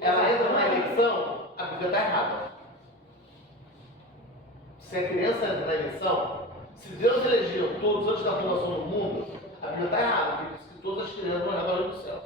ela entra na eleição, a Bíblia está errada. Se a criança entra na eleição, se Deus elegeu todos antes da fundação do mundo, a Bíblia está errada, porque diz que todas as crianças vão herdar o reino dos céus.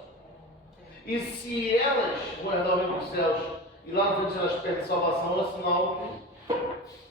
E se elas vão herdar o reino dos céus e lá na frente elas perdem salvação, é sinal que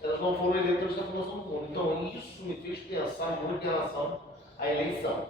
elas não foram eleitas antes da fundação do mundo. Então isso me fez pensar muito em relação à eleição.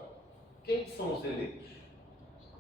Quem são os eleitos?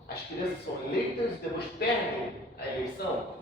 As crianças são eleitas e depois perdem a eleição?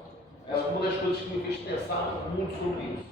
Essa é uma das coisas que me fez pensar muito sobre isso.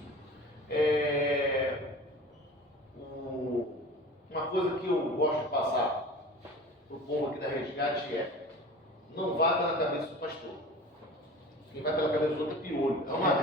Uma coisa que eu gosto de passar para o povo aqui da Resgate é: não vá pela cabeça do pastor. Quem vai pela cabeça do outro é piolho. É uma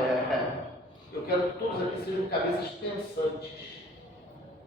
Eu quero que todos aqui sejam cabeças pensantes.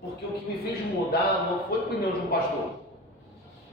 Porque o que me fez mudar não foi a opinião de um pastor.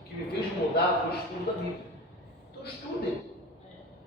O que me fez mudar foi o estudo da Bíblia. Então estudem.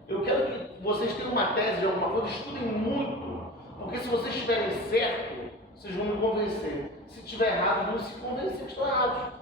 Eu quero que vocês tenham uma tese de alguma coisa, estudem muito. Porque se vocês estiverem certo, vocês vão me convencer. Se estiver errado, vão se convencer que estão errados.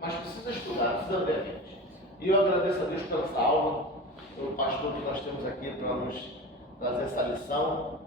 Mas precisa estudar, precisa ver a mente. E eu agradeço a Deus pela essa aula, pelo pastor que nós temos aqui para nos trazer essa lição.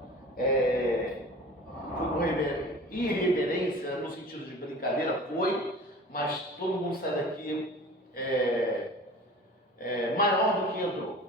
Foi com irreverência, no sentido de brincadeira, foi, mas todo mundo sai daqui maior do que entrou.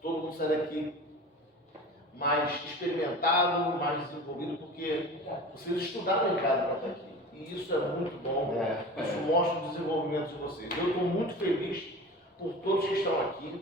Todo mundo sai daqui mais experimentado, mais desenvolvido, porque vocês estudaram em casa para estar aqui. E isso é muito bom, isso mostra o desenvolvimento de vocês. Eu estou muito feliz por todos que estão aqui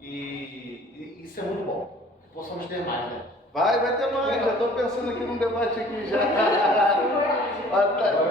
e isso é muito bom. Que possamos ter mais, né? Vai ter mais, já estou pensando aqui num debate aqui já.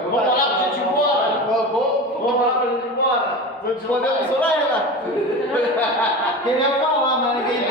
Vamos falar pra gente ir embora? Vamos falar pra gente ir embora? Podemos orar, Renato? Queria falar, mas ninguém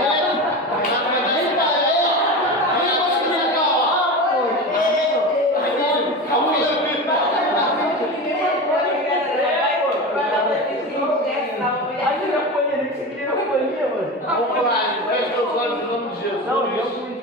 Vamos lá, gente. Feche teus olhos em nome de Jesus.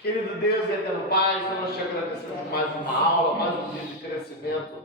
Querido Deus e eterno Pai, Senhor, nós te agradecemos mais uma aula, mais um dia de crescimento.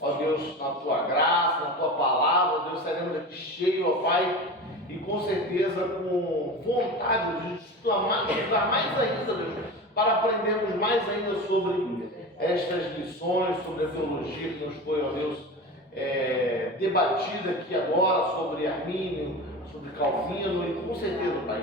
Ó Deus, na tua graça, na tua palavra, Deus, estaremos aqui cheio, ó Pai, e com certeza com vontade de estudar mais ainda, Deus, para aprendermos mais ainda sobre estas lições, sobre a teologia que nos foi, ó Deus, debatida aqui agora sobre Armínio, sobre Calvino, e com certeza, Pai,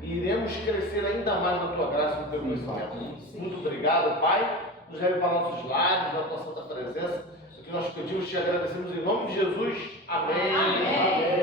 iremos crescer ainda mais na tua graça e no teu conhecimento. Muito obrigado, Pai. Nos leve para nossos lares, na tua santa presença. O que nós pedimos, te agradecemos em nome de Jesus. Amém.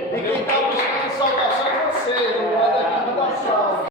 E quem está buscando salvação é você, não é daqui da sala.